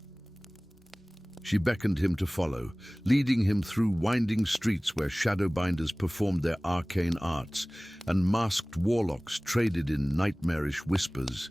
She beckoned him to follow, leading him through winding streets where shadowbinders performed their arcane arts and masked warlocks traded in nightmarish whispers.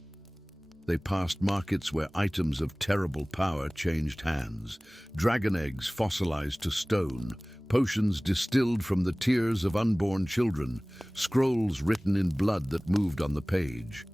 They passed markets where items of terrible power changed hands, dragon eggs fossilized to stone, potions distilled from the tears of unborn children, scrolls written in blood that moved on the page.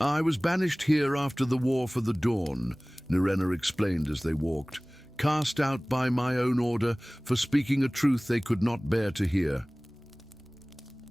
"I was banished here after the War for the Dawn," Nirena explained as they walked, "cast out by my own order for speaking a truth they could not bear to hear."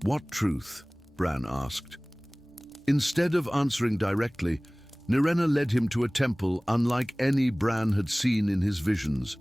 "What truth?" Bran asked. Instead of answering directly, Nirena led him to a temple unlike any Bran had seen in his visions.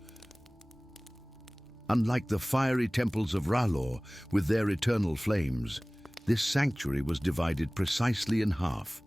Unlike the fiery temples of R'hllor with their eternal flames, this sanctuary was divided precisely in half.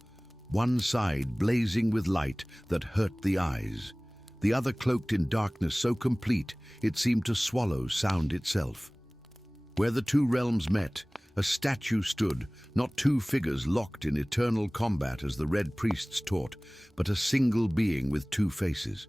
One side blazing with light that hurt the eyes, the other cloaked in darkness so complete it seemed to swallow sound itself. Where the two realms met, a statue stood, not two figures locked in eternal combat as the Red Priests taught, but a single being with two faces.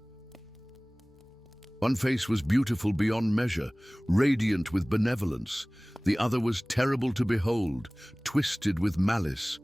One face was beautiful beyond measure, radiant with benevolence. The other was terrible to behold, twisted with malice.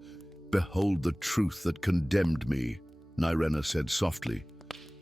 "Behold the truth that condemned me," Nirena said softly.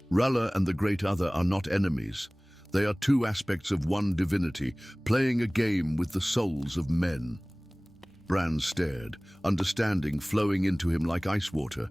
"R'hllor and the Great Other are not enemies. They are two aspects of one divinity, playing a game with the souls of men." Bran stared, understanding flowing into him like ice water.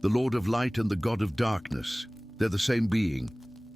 "The Lord of Light and the God of Darkness, they're the same being.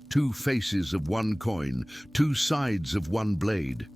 Two faces of one coin, two sides of one blade."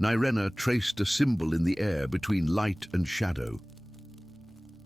Nirena traced a symbol in the air between light and shadow.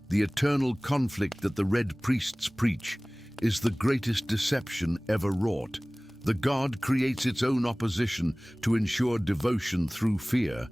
"The eternal conflict that the Red Priests preach is the greatest deception ever wrought. The god creates its own opposition to ensure devotion through fear.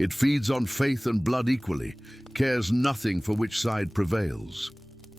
It feeds on faith and blood equally, cares nothing for which side prevails."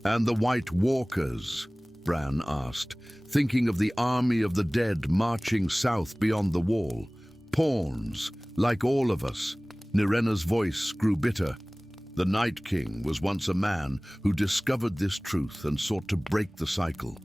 "And the White Walkers?" Bran asked, thinking of the army of the dead marching south beyond the wall. "Pawns, like all of us." Nirena's voice grew bitter. "The Night King was once a man who discovered this truth and sought to break the cycle.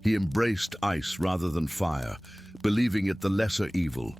He embraced ice rather than fire, believing it the lesser evil.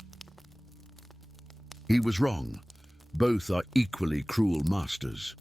He was wrong. Both are equally cruel masters."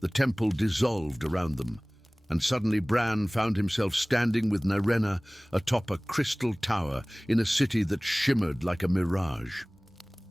The temple dissolved around them, and suddenly Bran found himself standing with Nirena atop a crystal tower in a city that shimmered like a mirage.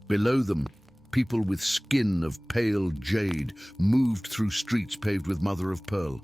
Below them, people with skin of pale jade moved through streets paved with mother-of-pearl,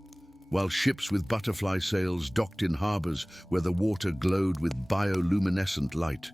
while ships with butterfly sails docked in harbors where the water glowed with bioluminescent light.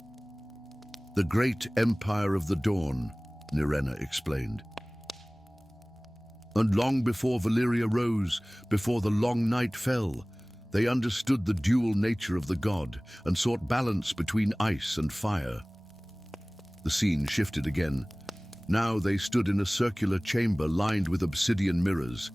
"The great empire of the dawn," Nirena explained. "And long before Valyria rose, before the long night fell, they understood the dual nature of the god and sought balance between ice and fire." The scene shifted again. Now they stood in a circular chamber lined with obsidian mirrors.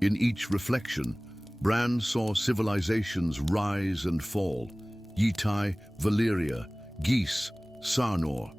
In each reflection, Bran saw civilizations rise and fall. Yitai, Valyria, Geese, Sarnor.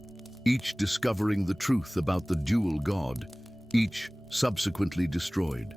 each discovering the truth about the dual god, each subsequently destroyed.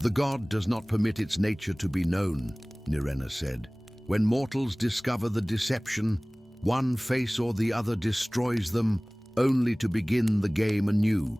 The god does not permit its nature to be known, Nirena said. When mortals discover the deception, one face or the other destroys them, only to begin the game anew.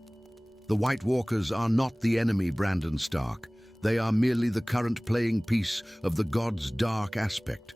The White Walkers are not the enemy, Brandon Stark. They are merely the current playing piece of the god's dark aspect.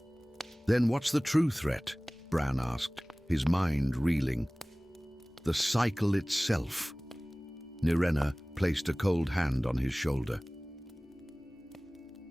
Then what's the true threat? Bran asked, his mind reeling. The cycle itself. Nirena placed a cold hand on his shoulder.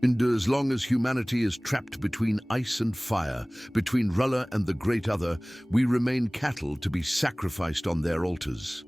And as long as humanity is trapped between ice and fire, between R'hllor and the Great Other, we remain cattle to be sacrificed on their altars.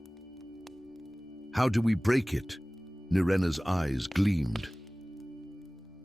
How do we break it? Nirena's eyes gleamed.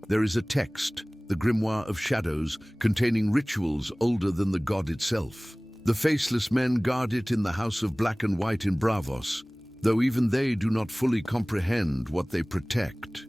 There is a text, the Grimoire of Shadows, containing rituals older than the god itself. The faceless men guard it in the House of Black and White in Braavos, though even they do not fully comprehend what they protect.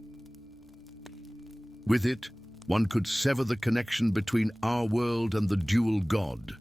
With it, one could sever the connection between our world and the dual god.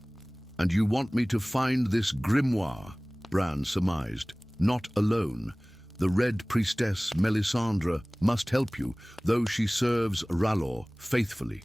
And you want me to find this grimoire, Bran surmised. Not alone. The Red Priestess Melisandre must help you, though she serves R'hllor faithfully.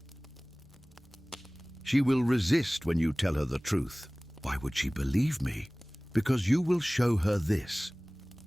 She will resist when you tell her the truth. Why would she believe me? Because you will show her this.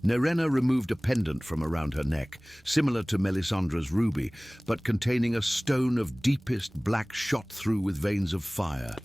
Nirena removed a pendant from around her neck, similar to Melisandre's ruby, but containing a stone of deepest black shot through with veins of fire.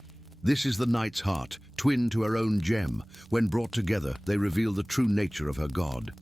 This is the Knight's heart, twin to her own gem. When brought together, they reveal the true nature of her god.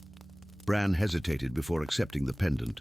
Bran hesitated before accepting the pendant.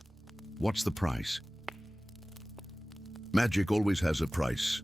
What's the price? Magic always has a price.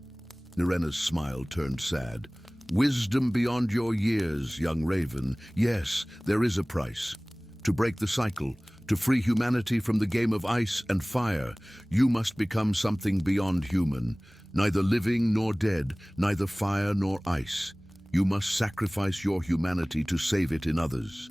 Nirena's smile turned sad. Wisdom beyond your years, young raven. Yes, there is a price. To break the cycle, to free humanity from the game of ice and fire, you must become something beyond human. Neither living nor dead, neither fire nor ice. You must sacrifice your humanity to save it in others.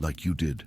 Like you did,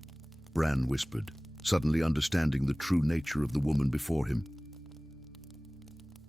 Bran whispered, suddenly understanding the true nature of the woman before him.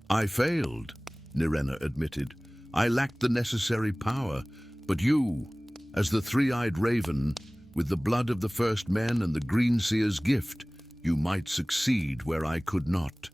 I failed, Nirena admitted. I lacked the necessary power, but you, as the three-eyed raven, with the blood of the first men and the green seer's gift, you might succeed where I could not.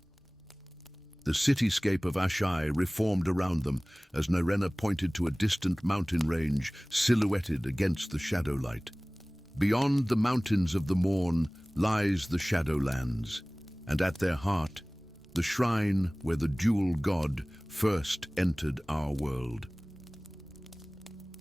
The cityscape of Asshai reformed around them as Nirena pointed to a distant mountain range silhouetted against the shadowlight. Beyond the mountains of the morn lies the Shadowlands, and at their heart, the shrine where the dual god first entered our world.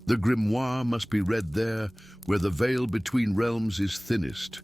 The grimoire must be read there where the veil between realms is thinnest,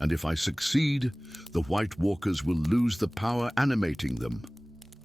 and if I succeed, the White Walkers will lose the power animating them.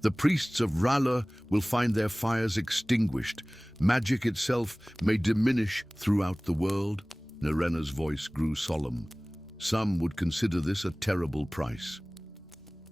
The priests of R'hllor will find their fires extinguished. Magic itself may diminish throughout the world. Nirena's voice grew solemn. Some would consider this a terrible price.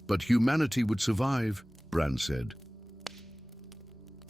But humanity would survive, Bran said.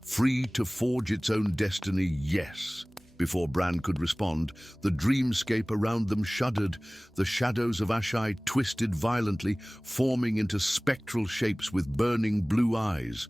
Free to forge its own destiny, yes. Before Bran could respond, the dreamscape around them shuddered. The shadows of Asshai twisted violently, forming into spectral shapes with burning blue eyes.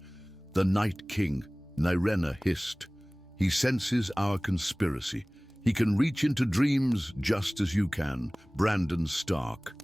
The Night King, Nirena hissed. He senses our conspiracy. He can reach into dreams just as you can, Brandon Stark.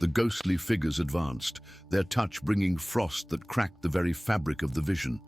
The ghostly figures advanced, their touch bringing frost that cracked the very fabric of the vision.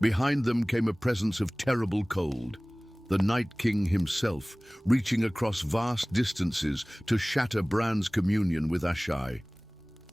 Behind them came a presence of terrible cold, the Night King himself, reaching across vast distances to shatter Bran's communion with Asshai.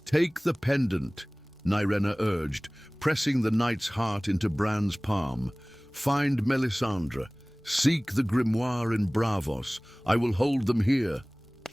Take the pendant, Nirena urged, pressing the knight's heart into Bran's palm. Find Melisandre. Seek the grimoire in Braavos. I will hold them here.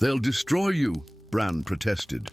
They'll destroy you, Bran protested.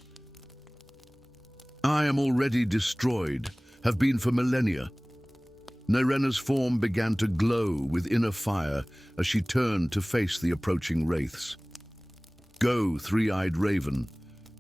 I am already destroyed, have been for millennia. Nirena's form began to glow with inner fire as she turned to face the approaching wraiths. Go, three-eyed raven.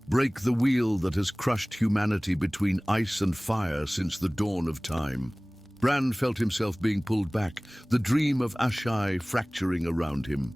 Break the wheel that has crushed humanity between ice and fire since the dawn of time. Bran felt himself being pulled back, the dream of Asshai fracturing around him.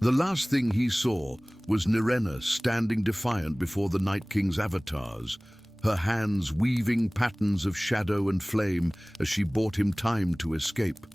The last thing he saw was Nirena standing defiant before the Night King's avatars, her hands weaving patterns of shadow and flame as she bought him time to escape.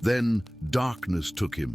Then darkness took him,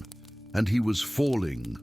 and he was falling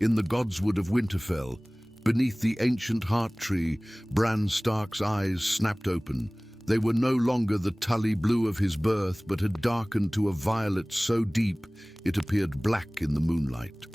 in the godswood of Winterfell. Beneath the ancient heart tree, Bran Stark's eyes snapped open. They were no longer the tully blue of his birth, but had darkened to a violet so deep it appeared black in the moonlight.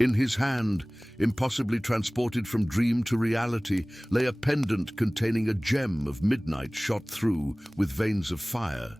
In his hand, impossibly transported from dream to reality, lay a pendant containing a gem of midnight shot through with veins of fire.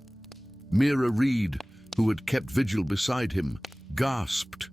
Mira Reed, who had kept vigil beside him, gasped.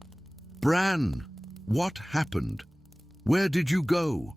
"Bran, what happened? Where did you go?"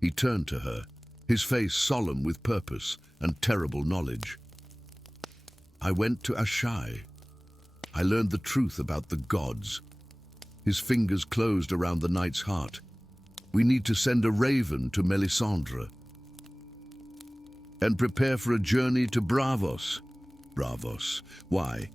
He turned to her, his face solemn with purpose and terrible knowledge. "I went to Asshai. I learned the truth about the gods." His fingers closed around the knight's heart. "We need to send a raven to Melisandre and prepare for a journey to Braavos." "Braavos? Why?"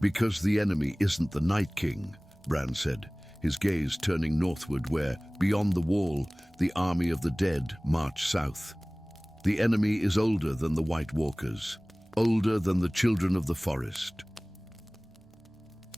"Because the enemy isn't the Night King," Bran said, his gaze turning northward where, beyond the wall, the army of the dead marched south. "The enemy is older than the White Walkers, older than the children of the forest.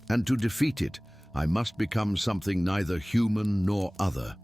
And to defeat it, I must become something neither human nor other."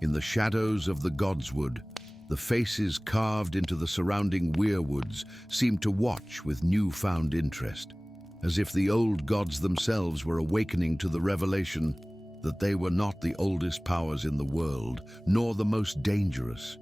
In the shadows of the godswood, the faces carved into the surrounding weirwoods seemed to watch with newfound interest, as if the old gods themselves were awakening to the revelation that they were not the oldest powers in the world, nor the most dangerous.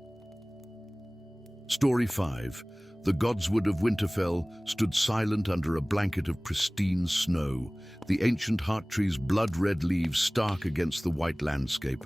Story 5. The godswood of Winterfell stood silent under a blanket of pristine snow, the ancient heart tree's blood-red leaves stark against the white landscape.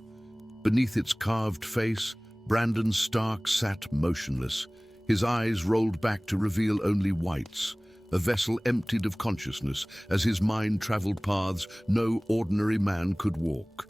Beneath its carved face, Brandon Stark sat motionless, his eyes rolled back to reveal only whites, a vessel emptied of consciousness as his mind traveled paths no ordinary man could walk.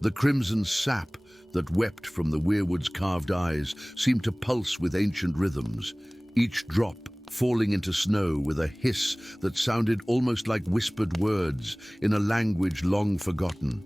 The crimson sap that wept from the weirwood's carved eyes seemed to pulse with ancient rhythms, each drop falling into snow with a hiss that sounded almost like whispered words in a language long forgotten.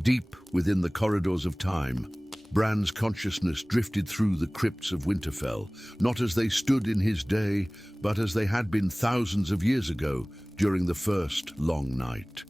Deep within the corridors of time, Bran's consciousness drifted through the crypts of Winterfell, not as they stood in his day, but as they had been thousands of years ago during the first long night.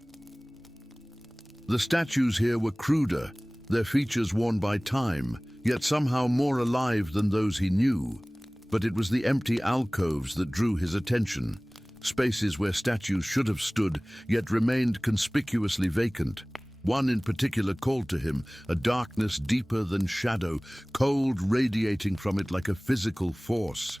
The statues here were cruder, their features worn by time, yet somehow more alive than those he knew. But it was the empty alcoves that drew his attention, spaces where statues should have stood, yet remained conspicuously vacant. One in particular called to him, a darkness deeper than shadow, cold radiating from it like a physical force.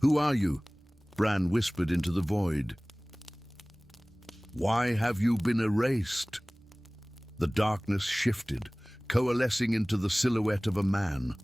"Who are you?" Bran whispered into the void. "Why have you been erased?" The darkness shifted, coalescing into the silhouette of a man.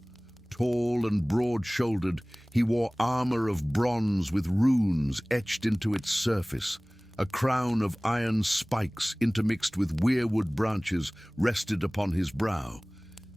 Tall and broad-shouldered, he wore armor of bronze with runes etched into its surface. A crown of iron spikes intermixed with weirwood branches rested upon his brow,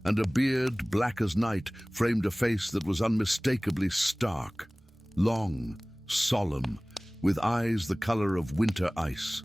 and a beard black as night framed a face that was unmistakably stark, long, solemn, with eyes the color of winter ice.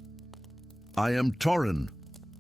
"I am Torren,"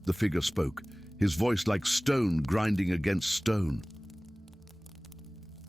the figure spoke, his voice like stone grinding against stone.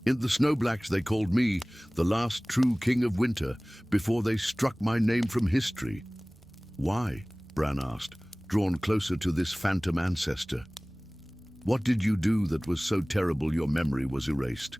"In the Snowblacks they called me the last true king of winter before they struck my name from history." "Why?" Bran asked, drawn closer to this phantom ancestor. "What did you do that was so terrible your memory was erased?"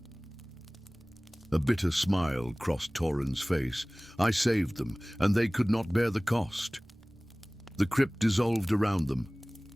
A bitter smile crossed Torren's face. "I saved them, and they could not bear the cost." The crypt dissolved around them,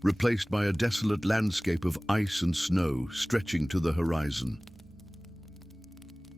replaced by a desolate landscape of ice and snow stretching to the horizon.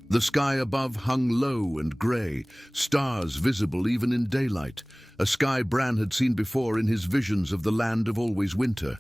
The sky above hung low and grey, stars visible even in daylight, a sky Bran had seen before in his visions of the land of always winter.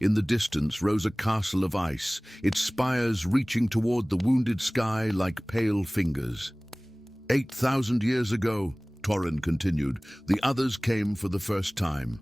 In the distance rose a castle of ice, its spires reaching toward the wounded sky like pale fingers. 8,000 years ago, Torren continued, the others came for the first time.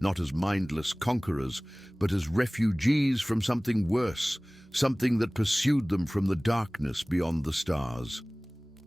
Not as mindless conquerors, but as refugees from something worse, something that pursued them from the darkness beyond the stars.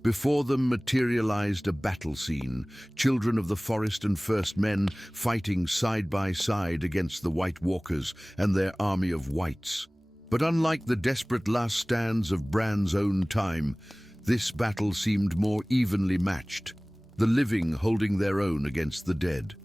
Before them materialized a battle scene, children of the forest and first men fighting side by side against the White Walkers and their army of whites. But unlike the desperate last stands of Bran's own time, this battle seemed more evenly matched, the living holding their own against the dead.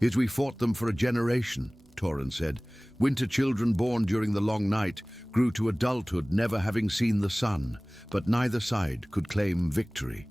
"Yet we fought them for a generation," Torrin said. "Winter children born during the long night grew to adulthood never having seen the sun, but neither side could claim victory."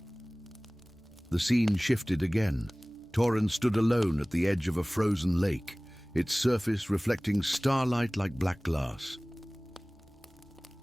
The scene shifted again. Torrin stood alone at the edge of a frozen lake, its surface reflecting starlight like black glass.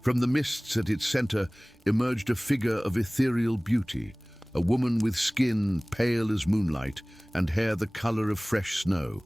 From the mists at its center emerged a figure of ethereal beauty, a woman with skin pale as moonlight and hair the color of fresh snow.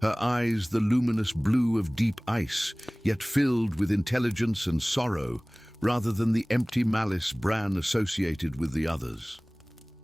Her eyes the luminous blue of deep ice, yet filled with intelligence and sorrow, rather than the empty malice Bran associated with the others.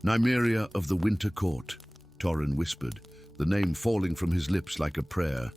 "Nymeria of the Winter Court," Torrin whispered, the name falling from his lips like a prayer.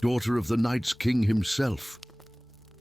"Daughter of the Night's King himself."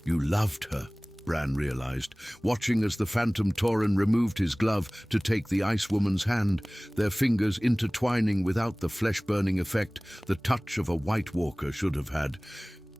"You loved her," Bran realized, watching as the phantom Torrin removed his glove to take the Ice Woman's hand, their fingers intertwining without the flesh-burning effect the touch of a White Walker should have had.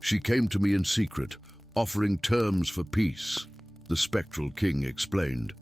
"She came to me in secret, offering terms for peace," the spectral king explained.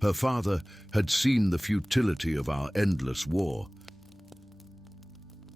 "Her father had seen the futility of our endless war.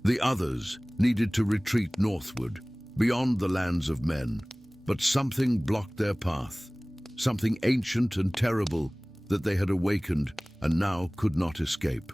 The others needed to retreat northward, beyond the lands of men. But something blocked their path, something ancient and terrible that they had awakened and now could not escape."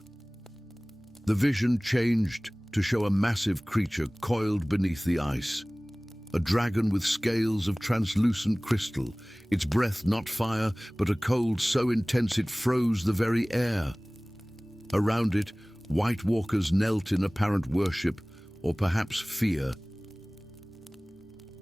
The vision changed to show a massive creature coiled beneath the ice, a dragon with scales of translucent crystal, its breath not fire, but a cold so intense it froze the very air. Around it, White Walkers knelt in apparent worship, or perhaps fear.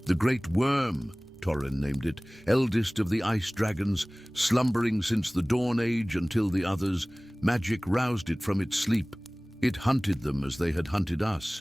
"The Great Worm," Torrin named it, eldest of the ice dragons, slumbering since the Dawn Age until the others, magic roused it from its sleep. It hunted them as they had hunted us,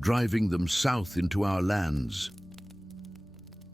driving them south into our lands.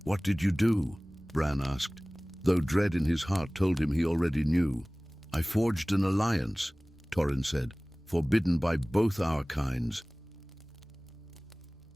"What did you do?" Bran asked, though dread in his heart told him he already knew. "I forged an alliance," Torrin said, "forbidden by both our kinds.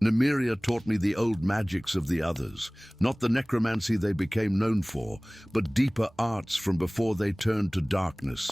Nymeria taught me the old magics of the others, not the necromancy they became known for, but deeper arts from before they turned to darkness.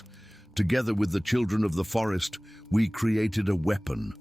Together with the children of the forest, we created a weapon."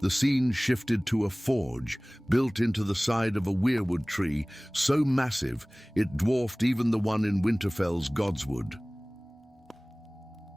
The scene shifted to a forge built into the side of a weirwood tree, so massive it dwarfed even the one in Winterfell's Godswood.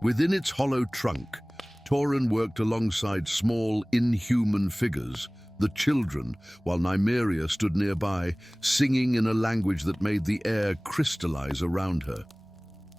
Within its hollow trunk, Torrin worked alongside small, inhuman figures, the children, while Nymeria stood nearby, singing in a language that made the air crystallize around her.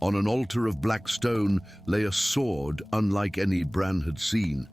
On an altar of black stone lay a sword unlike any Bran had seen.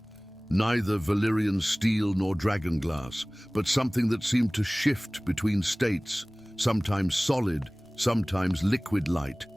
Neither Valyrian steel nor dragonglass, but something that seemed to shift between states, sometimes solid, sometimes liquid light.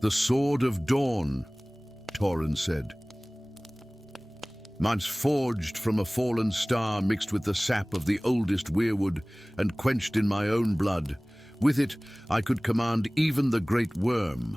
"The Sword of Dawn," Torrin said. "Mine's forged from a fallen star mixed with the sap of the oldest weirwood and quenched in my own blood. With it, I could command even the Great Worm."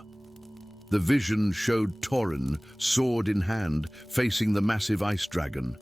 The vision showed Torrin, sword in hand, facing the massive ice dragon.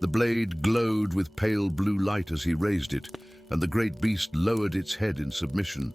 The blade glowed with pale blue light as he raised it, and the great beast lowered its head in submission.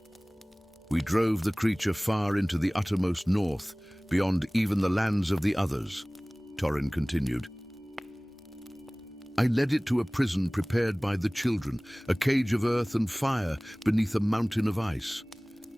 "We drove the creature far into the uttermost north, beyond even the lands of the others," Torrin continued. "I led it to a prison prepared by the children, a cage of earth and fire beneath a mountain of ice.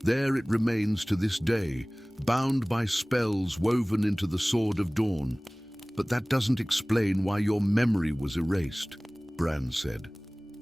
There it remains to this day, bound by spells woven into the Sword of Dawn. But that doesn't explain why your memory was erased," Bran said.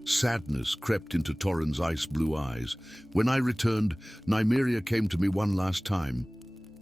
Sadness crept into Torrin's ice-blue eyes. "When I returned, Nymeria came to me one last time.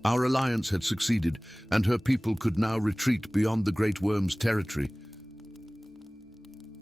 Our alliance had succeeded, and her people could now retreat beyond the Great Worm's territory.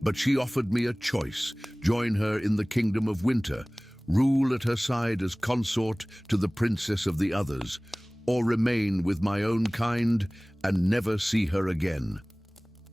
But she offered me a choice: join her in the Kingdom of Winter, rule at her side as consort to the Princess of the Others, or remain with my own kind and never see her again."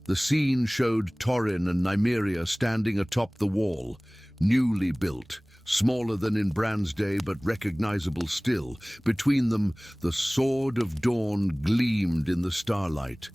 The scene showed Torrin and Nymeria standing atop the wall, newly built, smaller than in Bran's day but recognizable still. Between them, the sword of dawn gleamed in the starlight.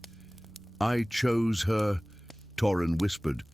"I chose her," Torrin whispered.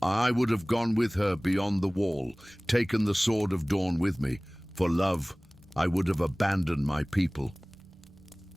"I would have gone with her beyond the wall, taken the sword of dawn with me. For love, I would have abandoned my people."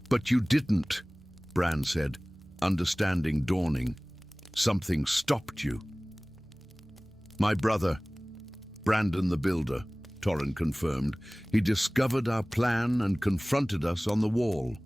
"But you didn't," Bran said, understanding dawning. "Something stopped you." "My brother, Brandon the Builder," Torrin confirmed. "He discovered our plan and confronted us on the wall.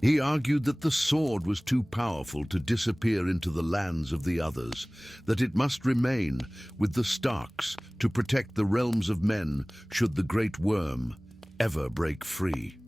He argued that the sword was too powerful to disappear into the lands of the others, that it must remain with the Starks to protect the realms of men should the great worm ever break free.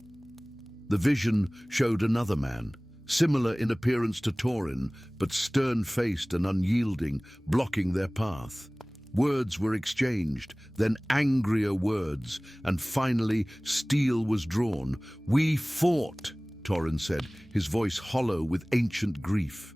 The vision showed another man, similar in appearance to Torrin, but stern-faced and unyielding, blocking their path. Words were exchanged, then angrier words, and finally steel was drawn. "We fought," Torrin said, his voice hollow with ancient grief.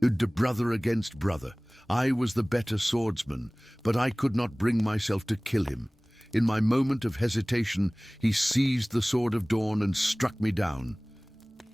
"Brother against brother. I was the better swordsman, but I could not bring myself to kill him. In my moment of hesitation, he seized the sword of dawn and struck me down."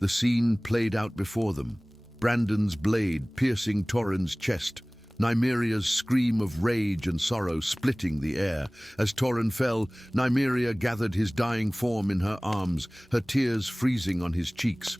The scene played out before them, Brandon's blade piercing Torrin's chest, Nymeria's scream of rage and sorrow splitting the air. As Torrin fell, Nymeria gathered his dying form in her arms, her tears freezing on his cheeks.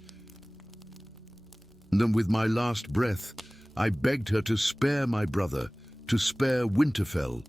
"And then with my last breath, I begged her to spare my brother, to spare Winterfell,"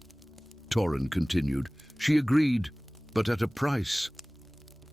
Torrin continued. "She agreed, but at a price.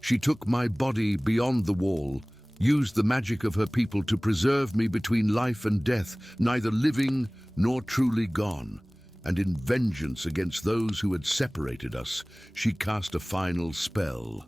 She took my body beyond the wall, used the magic of her people to preserve me between life and death, neither living nor truly gone. And in vengeance against those who had separated us, she cast a final spell."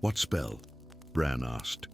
"What spell?" Bran asked.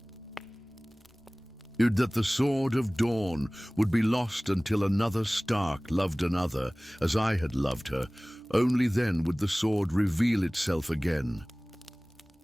"That the sword of dawn would be lost until another Stark loved another, as I had loved her. Only then would the sword reveal itself again."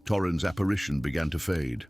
Torrin's apparition began to fade.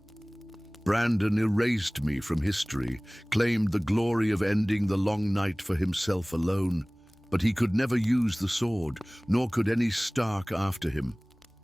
"Brandon erased me from history, claimed the glory of ending the long night for himself alone. But he could never use the sword, nor could any Stark after him.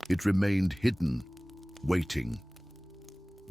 It remained hidden, waiting."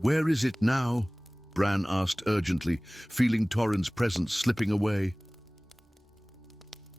"Where is it now?" Bran asked urgently, feeling Torrin's presence slipping away.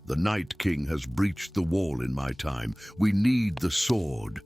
"The Night King has breached the wall in my time. We need the sword."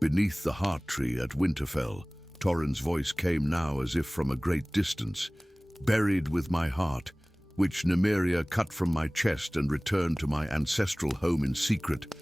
"Beneath the heart tree at Winterfell," Torrin's voice came now as if from a great distance. "Buried with my heart, which Nymeria cut from my chest and returned to my ancestral home in secret.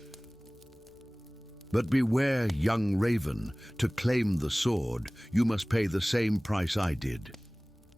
But beware, young Raven. To claim the sword, you must pay the same price I did."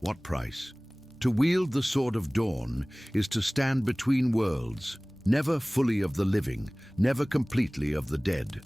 "What price?" "To wield the sword of dawn is to stand between worlds, never fully of the living, never completely of the dead.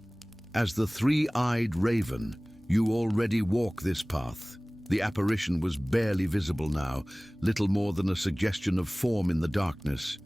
As the three-eyed raven, you already walk this path." The apparition was barely visible now, little more than a suggestion of form in the darkness.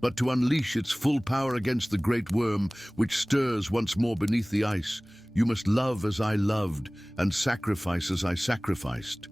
"But to unleash its full power against the great worm, which stirs once more beneath the ice, you must love as I loved and sacrifice as I sacrificed."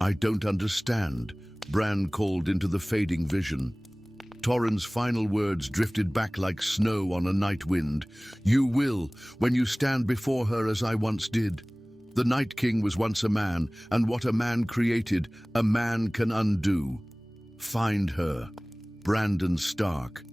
"I don't understand," Bran called into the fading vision. Torrin's final words drifted back like snow on a night wind. "You will, when you stand before her as I once did. The Night King was once a man, and what a man created, a man can undo. Find her, Brandon Stark.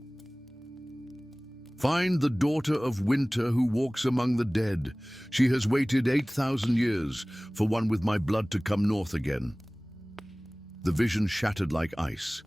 Find the daughter of winter who walks among the dead. She has waited 8,000 years for one with my blood to come north again." The vision shattered like ice,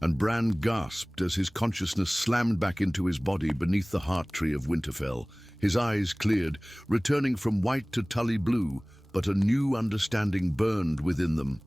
and Bran gasped as his consciousness slammed back into his body beneath the heart tree of Winterfell. His eyes cleared, returning from white to tully blue, but a new understanding burned within them.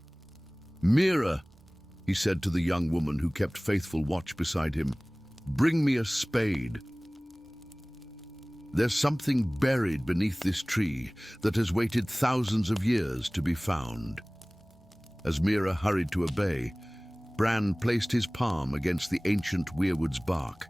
"Mira," he said to the young woman who kept faithful watch beside him, "bring me a spade. There's something buried beneath this tree that has waited thousands of years to be found." As Mira hurried to obey, Bran placed his palm against the ancient weirwood's bark,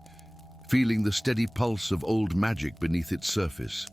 feeling the steady pulse of old magic beneath its surface.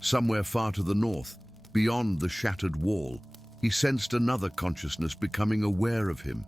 Somewhere far to the north, beyond the shattered wall, he sensed another consciousness becoming aware of him.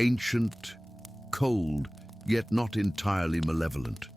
ancient, cold, yet not entirely malevolent.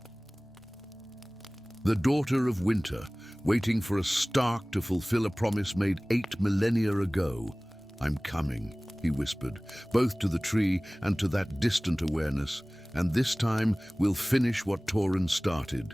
The daughter of winter, waiting for a Stark to fulfill a promise made 8 millennia ago. "I'm coming," he whispered, both to the tree and to that distant awareness, "and this time we'll finish what Tauren started."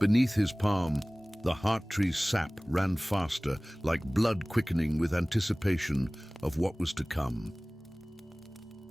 Beneath his palm, the heart tree's sap ran faster, like blood quickening with anticipation of what was to come.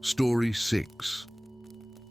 Story 6.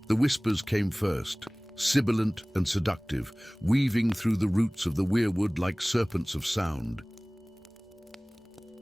The whispers came first, sibilant and seductive, weaving through the roots of the weirwood like serpents of sound.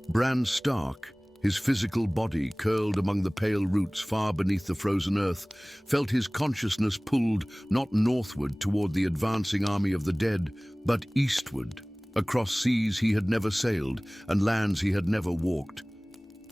Bran Stark, his physical body curled among the pale roots far beneath the frozen earth, felt his consciousness pulled not northward toward the advancing army of the dead, but eastward, across seas he had never sailed and lands he had never walked.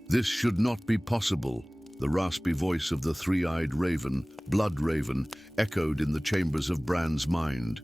This should not be possible, the raspy voice of the three-eyed raven, Blood Raven, echoed in the chambers of Bran's mind.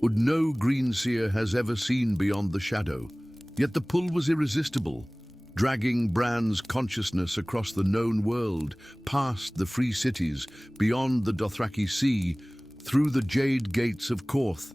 No greenseer has ever seen beyond the shadow, yet the pull was irresistible, dragging Bran's consciousness across the known world, past the free cities, beyond the Dothraki Sea, through the jade gates of Korth,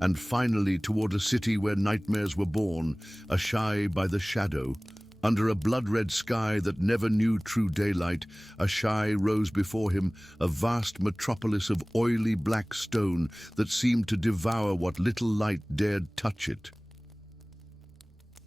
and finally toward a city where nightmares were born, Asshai by the shadow. Under a blood-red sky that never knew true daylight, Asshai rose before him, a vast metropolis of oily black stone that seemed to devour what little light dared touch it.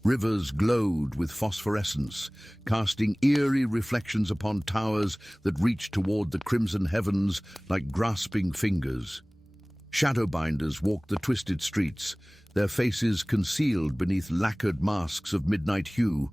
Rivers glowed with phosphorescence, casting eerie reflections upon towers that reached toward the crimson heavens like grasping fingers. Shadowbinders walked the twisted streets, their faces concealed beneath lacquered masks of midnight hue,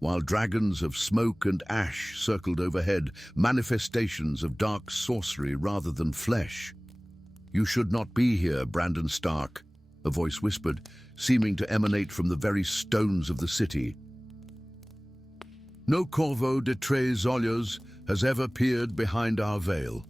while dragons of smoke and ash circled overhead, manifestations of dark sorcery rather than flesh. "You should not be here, Brandon Stark," a voice whispered, seeming to emanate from the very stones of the city. "No Corvo de Tres Olhos has ever peered behind our veil."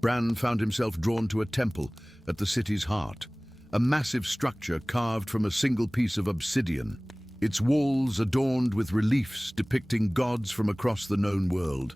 Bran found himself drawn to a temple at the city's heart, a massive structure carved from a single piece of obsidian, its walls adorned with reliefs depicting gods from across the known world.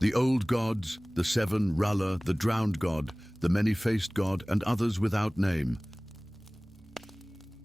The old gods, the seven, Ralla, the drowned god, the many-faced god, and others without name.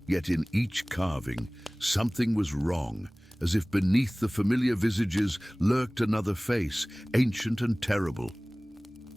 Yet in each carving, something was wrong, as if beneath the familiar visages lurked another face, ancient and terrible.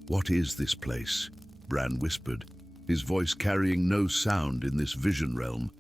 "What is this place?" Bran whispered, his voice carrying no sound in this vision realm.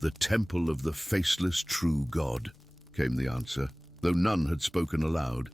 "The temple of the faceless true god," came the answer, though none had spoken aloud.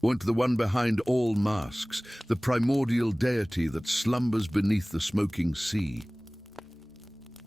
"Want the one behind all masks, the primordial deity that slumbers beneath the smoking sea."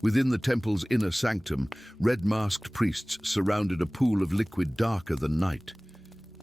Within the temple's inner sanctum, red-masked priests surrounded a pool of liquid darker than night.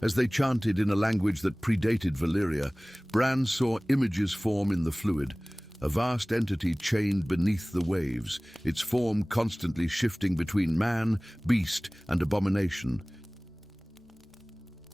As they chanted in a language that predated Valyria, Bran saw images form in the fluid, a vast entity chained beneath the waves, its form constantly shifting between man, beast, and abomination.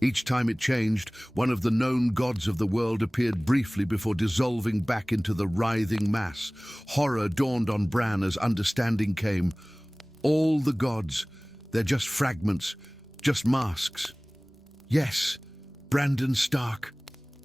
Each time it changed, one of the known gods of the world appeared briefly before dissolving back into the writhing mass. Horror dawned on Bran as understanding came. All the gods, they're just fragments, just masks. Yes, Brandon Stark.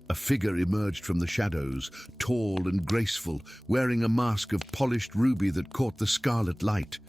A figure emerged from the shadows, tall and graceful, wearing a mask of polished ruby that caught the scarlet light.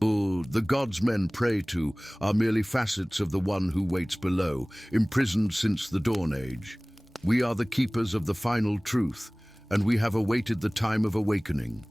"Oh, the gods men pray to are merely facets of the one who waits below, imprisoned since the Dawn Age. We are the keepers of the final truth, and we have awaited the time of awakening."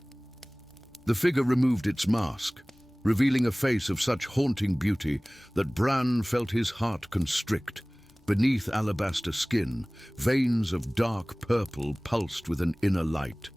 The figure removed its mask, revealing a face of such haunting beauty that Bran felt his heart constrict. Beneath alabaster skin, veins of dark purple pulsed with an inner light.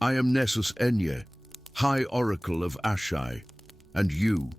"I am Nessus Enye, High Oracle of Asshai, and you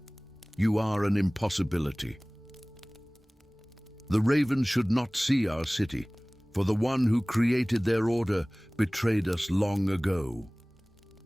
are an impossibility. The ravens should not see our city, for the one who created their order betrayed us long ago."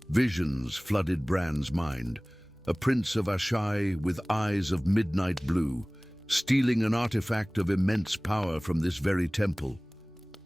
Visions flooded Bran's mind, a prince of Asshai with eyes of midnight blue, stealing an artifact of immense power from this very temple.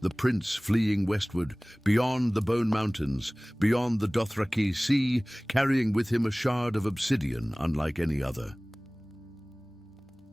The prince fleeing westward, beyond the Bone Mountains, beyond the Dothraki Sea, carrying with him a shard of obsidian unlike any other.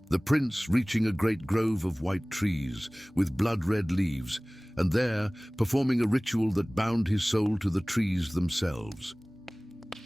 The prince reaching a great grove of white trees with blood-red leaves, and there performing a ritual that bound his soul to the trees themselves.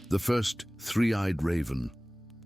The first three-eyed raven,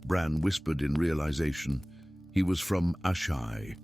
Bran whispered in realization. He was from Asshai.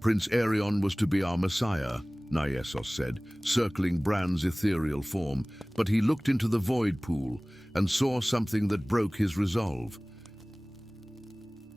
Prince Aerion was to be our messiah, Nyesos said, circling Bran's ethereal form, but he looked into the void pool and saw something that broke his resolve.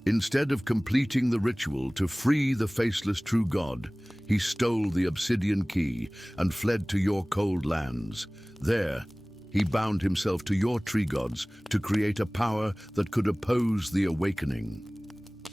Instead of completing the ritual to free the faceless true god, he stole the obsidian key and fled to your cold lands. There, he bound himself to your tree gods to create a power that could oppose the awakening.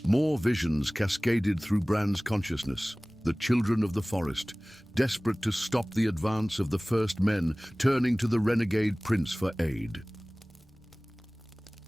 More visions cascaded through Bran's consciousness. The children of the forest, desperate to stop the advance of the first men, turning to the renegade prince for aid.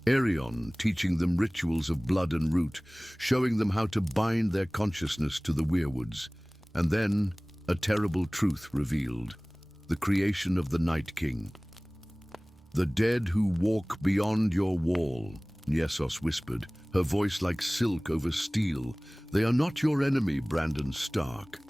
Aerion teaching them rituals of blood and root, showing them how to bind their consciousness to the weirwoods. And then, a terrible truth revealed, the creation of the Night King. The dead who walk beyond your wall, Nyesos whispered, her voice like silk over steel. They are not your enemy, Brandon Stark.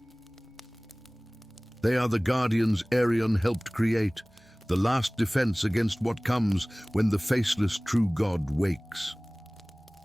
They are the guardians Aerion helped create, the last defense against what comes when the faceless true god wakes.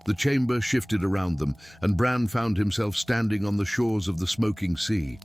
The chamber shifted around them, and Bran found himself standing on the shores of the smoking sea.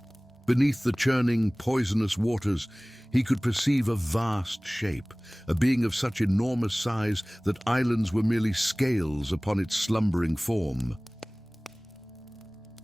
Beneath the churning, poisonous waters, he could perceive a vast shape, a being of such enormous size that islands were merely scales upon its slumbering form.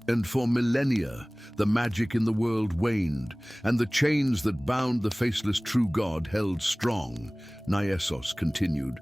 And for millennia, the magic in the world waned, and the chains that bound the faceless true god held strong, Nyesos continued.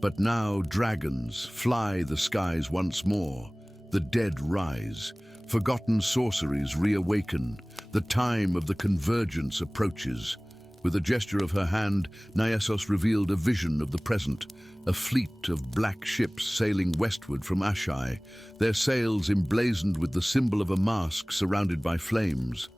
But now dragons fly the skies once more. The dead rise. Forgotten sorceries reawaken. The time of the convergence approaches. With a gesture of her hand, Nyesos revealed a vision of the present, a fleet of black ships sailing westward from Asshai, their sails emblazoned with the symbol of a mask surrounded by flames.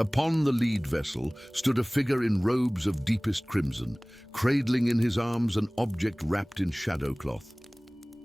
Upon the lead vessel stood a figure in robes of deepest crimson, cradling in his arms an object wrapped in shadow cloth.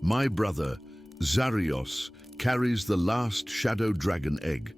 My brother, Zarios, carries the last shadow dragon egg,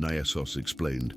Nyesos explained.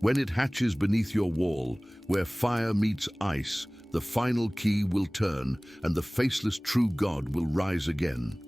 When it hatches beneath your wall, where fire meets ice, the final key will turn and the faceless true god will rise again.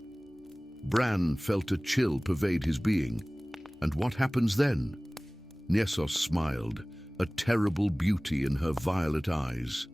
Bran felt a chill pervade his being. And what happens then? Nyesos smiled, a terrible beauty in her violet eyes.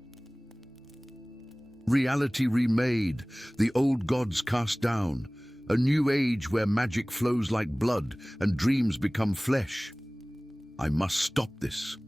Reality remade, the old gods cast down, a new age where magic flows like blood and dreams become flesh. I must stop this,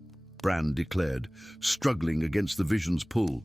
Bran declared, struggling against the vision's pull.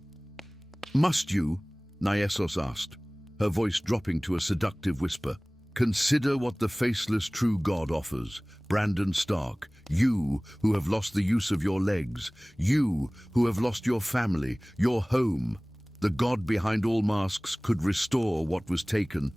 Must you? Nyesos asked, her voice dropping to a seductive whisper. Consider what the faceless true god offers, Brandon Stark, you who have lost the use of your legs, you who have lost your family, your home. The god behind all masks could restore what was taken,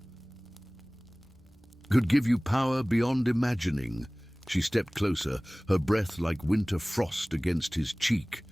could give you power beyond imagining. She stepped closer, her breath like winter frost against his cheek.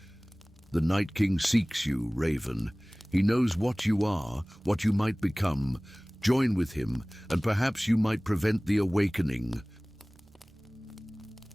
The Night King seeks you, Raven. He knows what you are, what you might become. Join with him, and perhaps you might prevent the awakening.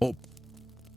Oh,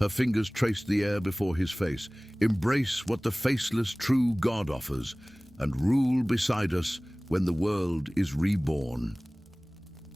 her fingers traced the air before his face. Embrace what the faceless true god offers, and rule beside us when the world is reborn.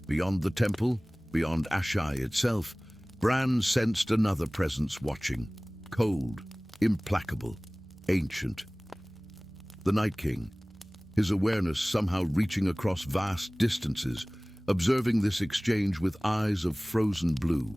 Beyond the temple, beyond Asshai itself, Bran sensed another presence watching, cold, implacable, ancient. The Night King, his awareness somehow reaching across vast distances, observing this exchange with eyes of frozen blue.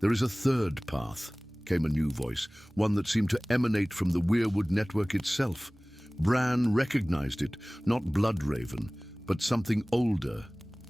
There is a third path, came a new voice, one that seemed to emanate from the Weirwood network itself. Bran recognized it, not Bloodraven, but something older,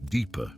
deeper.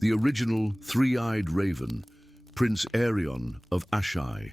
The original three-eyed raven, Prince Aerion of Asshai.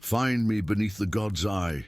Find me beneath the god's eye,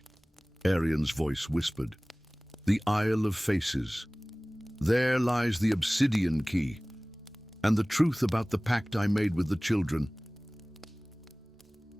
Aerion's voice whispered. The Isle of Faces. There lies the obsidian key, and the truth about the pact I made with the children.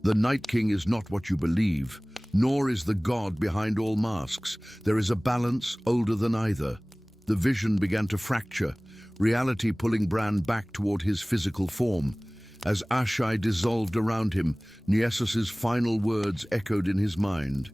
The Night King is not what you believe, nor is the god behind all masks. There is a balance older than either. The vision began to fracture, reality pulling Bran back toward his physical form. As Asshai dissolved around him, Nessus's final words echoed in his mind.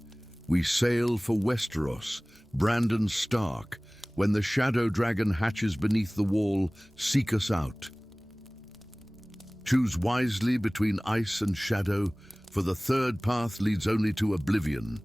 "We sail for Westeros, Brandon Stark. When the shadow dragon hatches beneath the wall, seek us out. Choose wisely between ice and shadow, for the third path leads only to oblivion."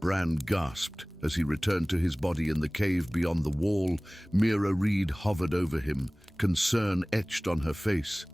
Bran gasped as he returned to his body in the cave beyond the wall. Mira Reed hovered over him, concern etched on her face.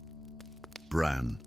"Bran,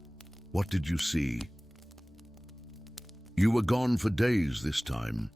what did you see?" "You were gone for days this time."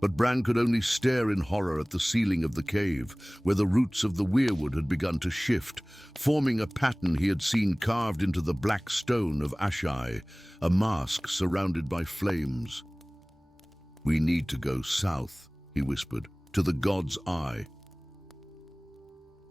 But Bran could only stare in horror at the ceiling of the cave, where the roots of the weirwood had begun to shift, forming a pattern he had seen carved into the black stone of Asshai, a mask surrounded by flames. "We need to go south," he whispered, "to the God's Eye.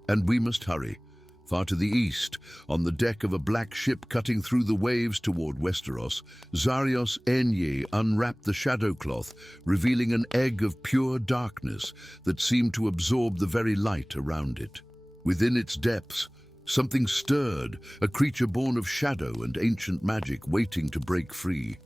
And we must hurry. Far to the east, on the deck of a black ship cutting through the waves toward Westeros, Zarios Enye unwrapped the shadow cloth, revealing an egg of pure darkness that seemed to absorb the very light around it. Within its depths, something stirred, a creature born of shadow and ancient magic waiting to break free.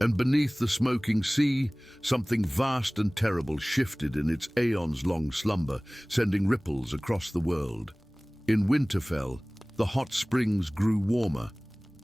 And beneath the smoking sea, something vast and terrible shifted in its aeons-long slumber, sending ripples across the world. In Winterfell, the hot springs grew warmer.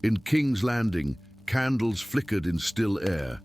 In King's Landing, candles flickered in still air.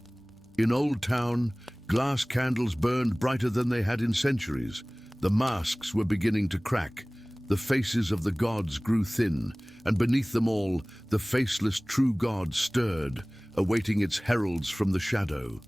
In Old Town, glass candles burned brighter than they had in centuries. The masks were beginning to crack. The faces of the gods grew thin, and beneath them all, the faceless true god stirred, awaiting its heralds from the shadow.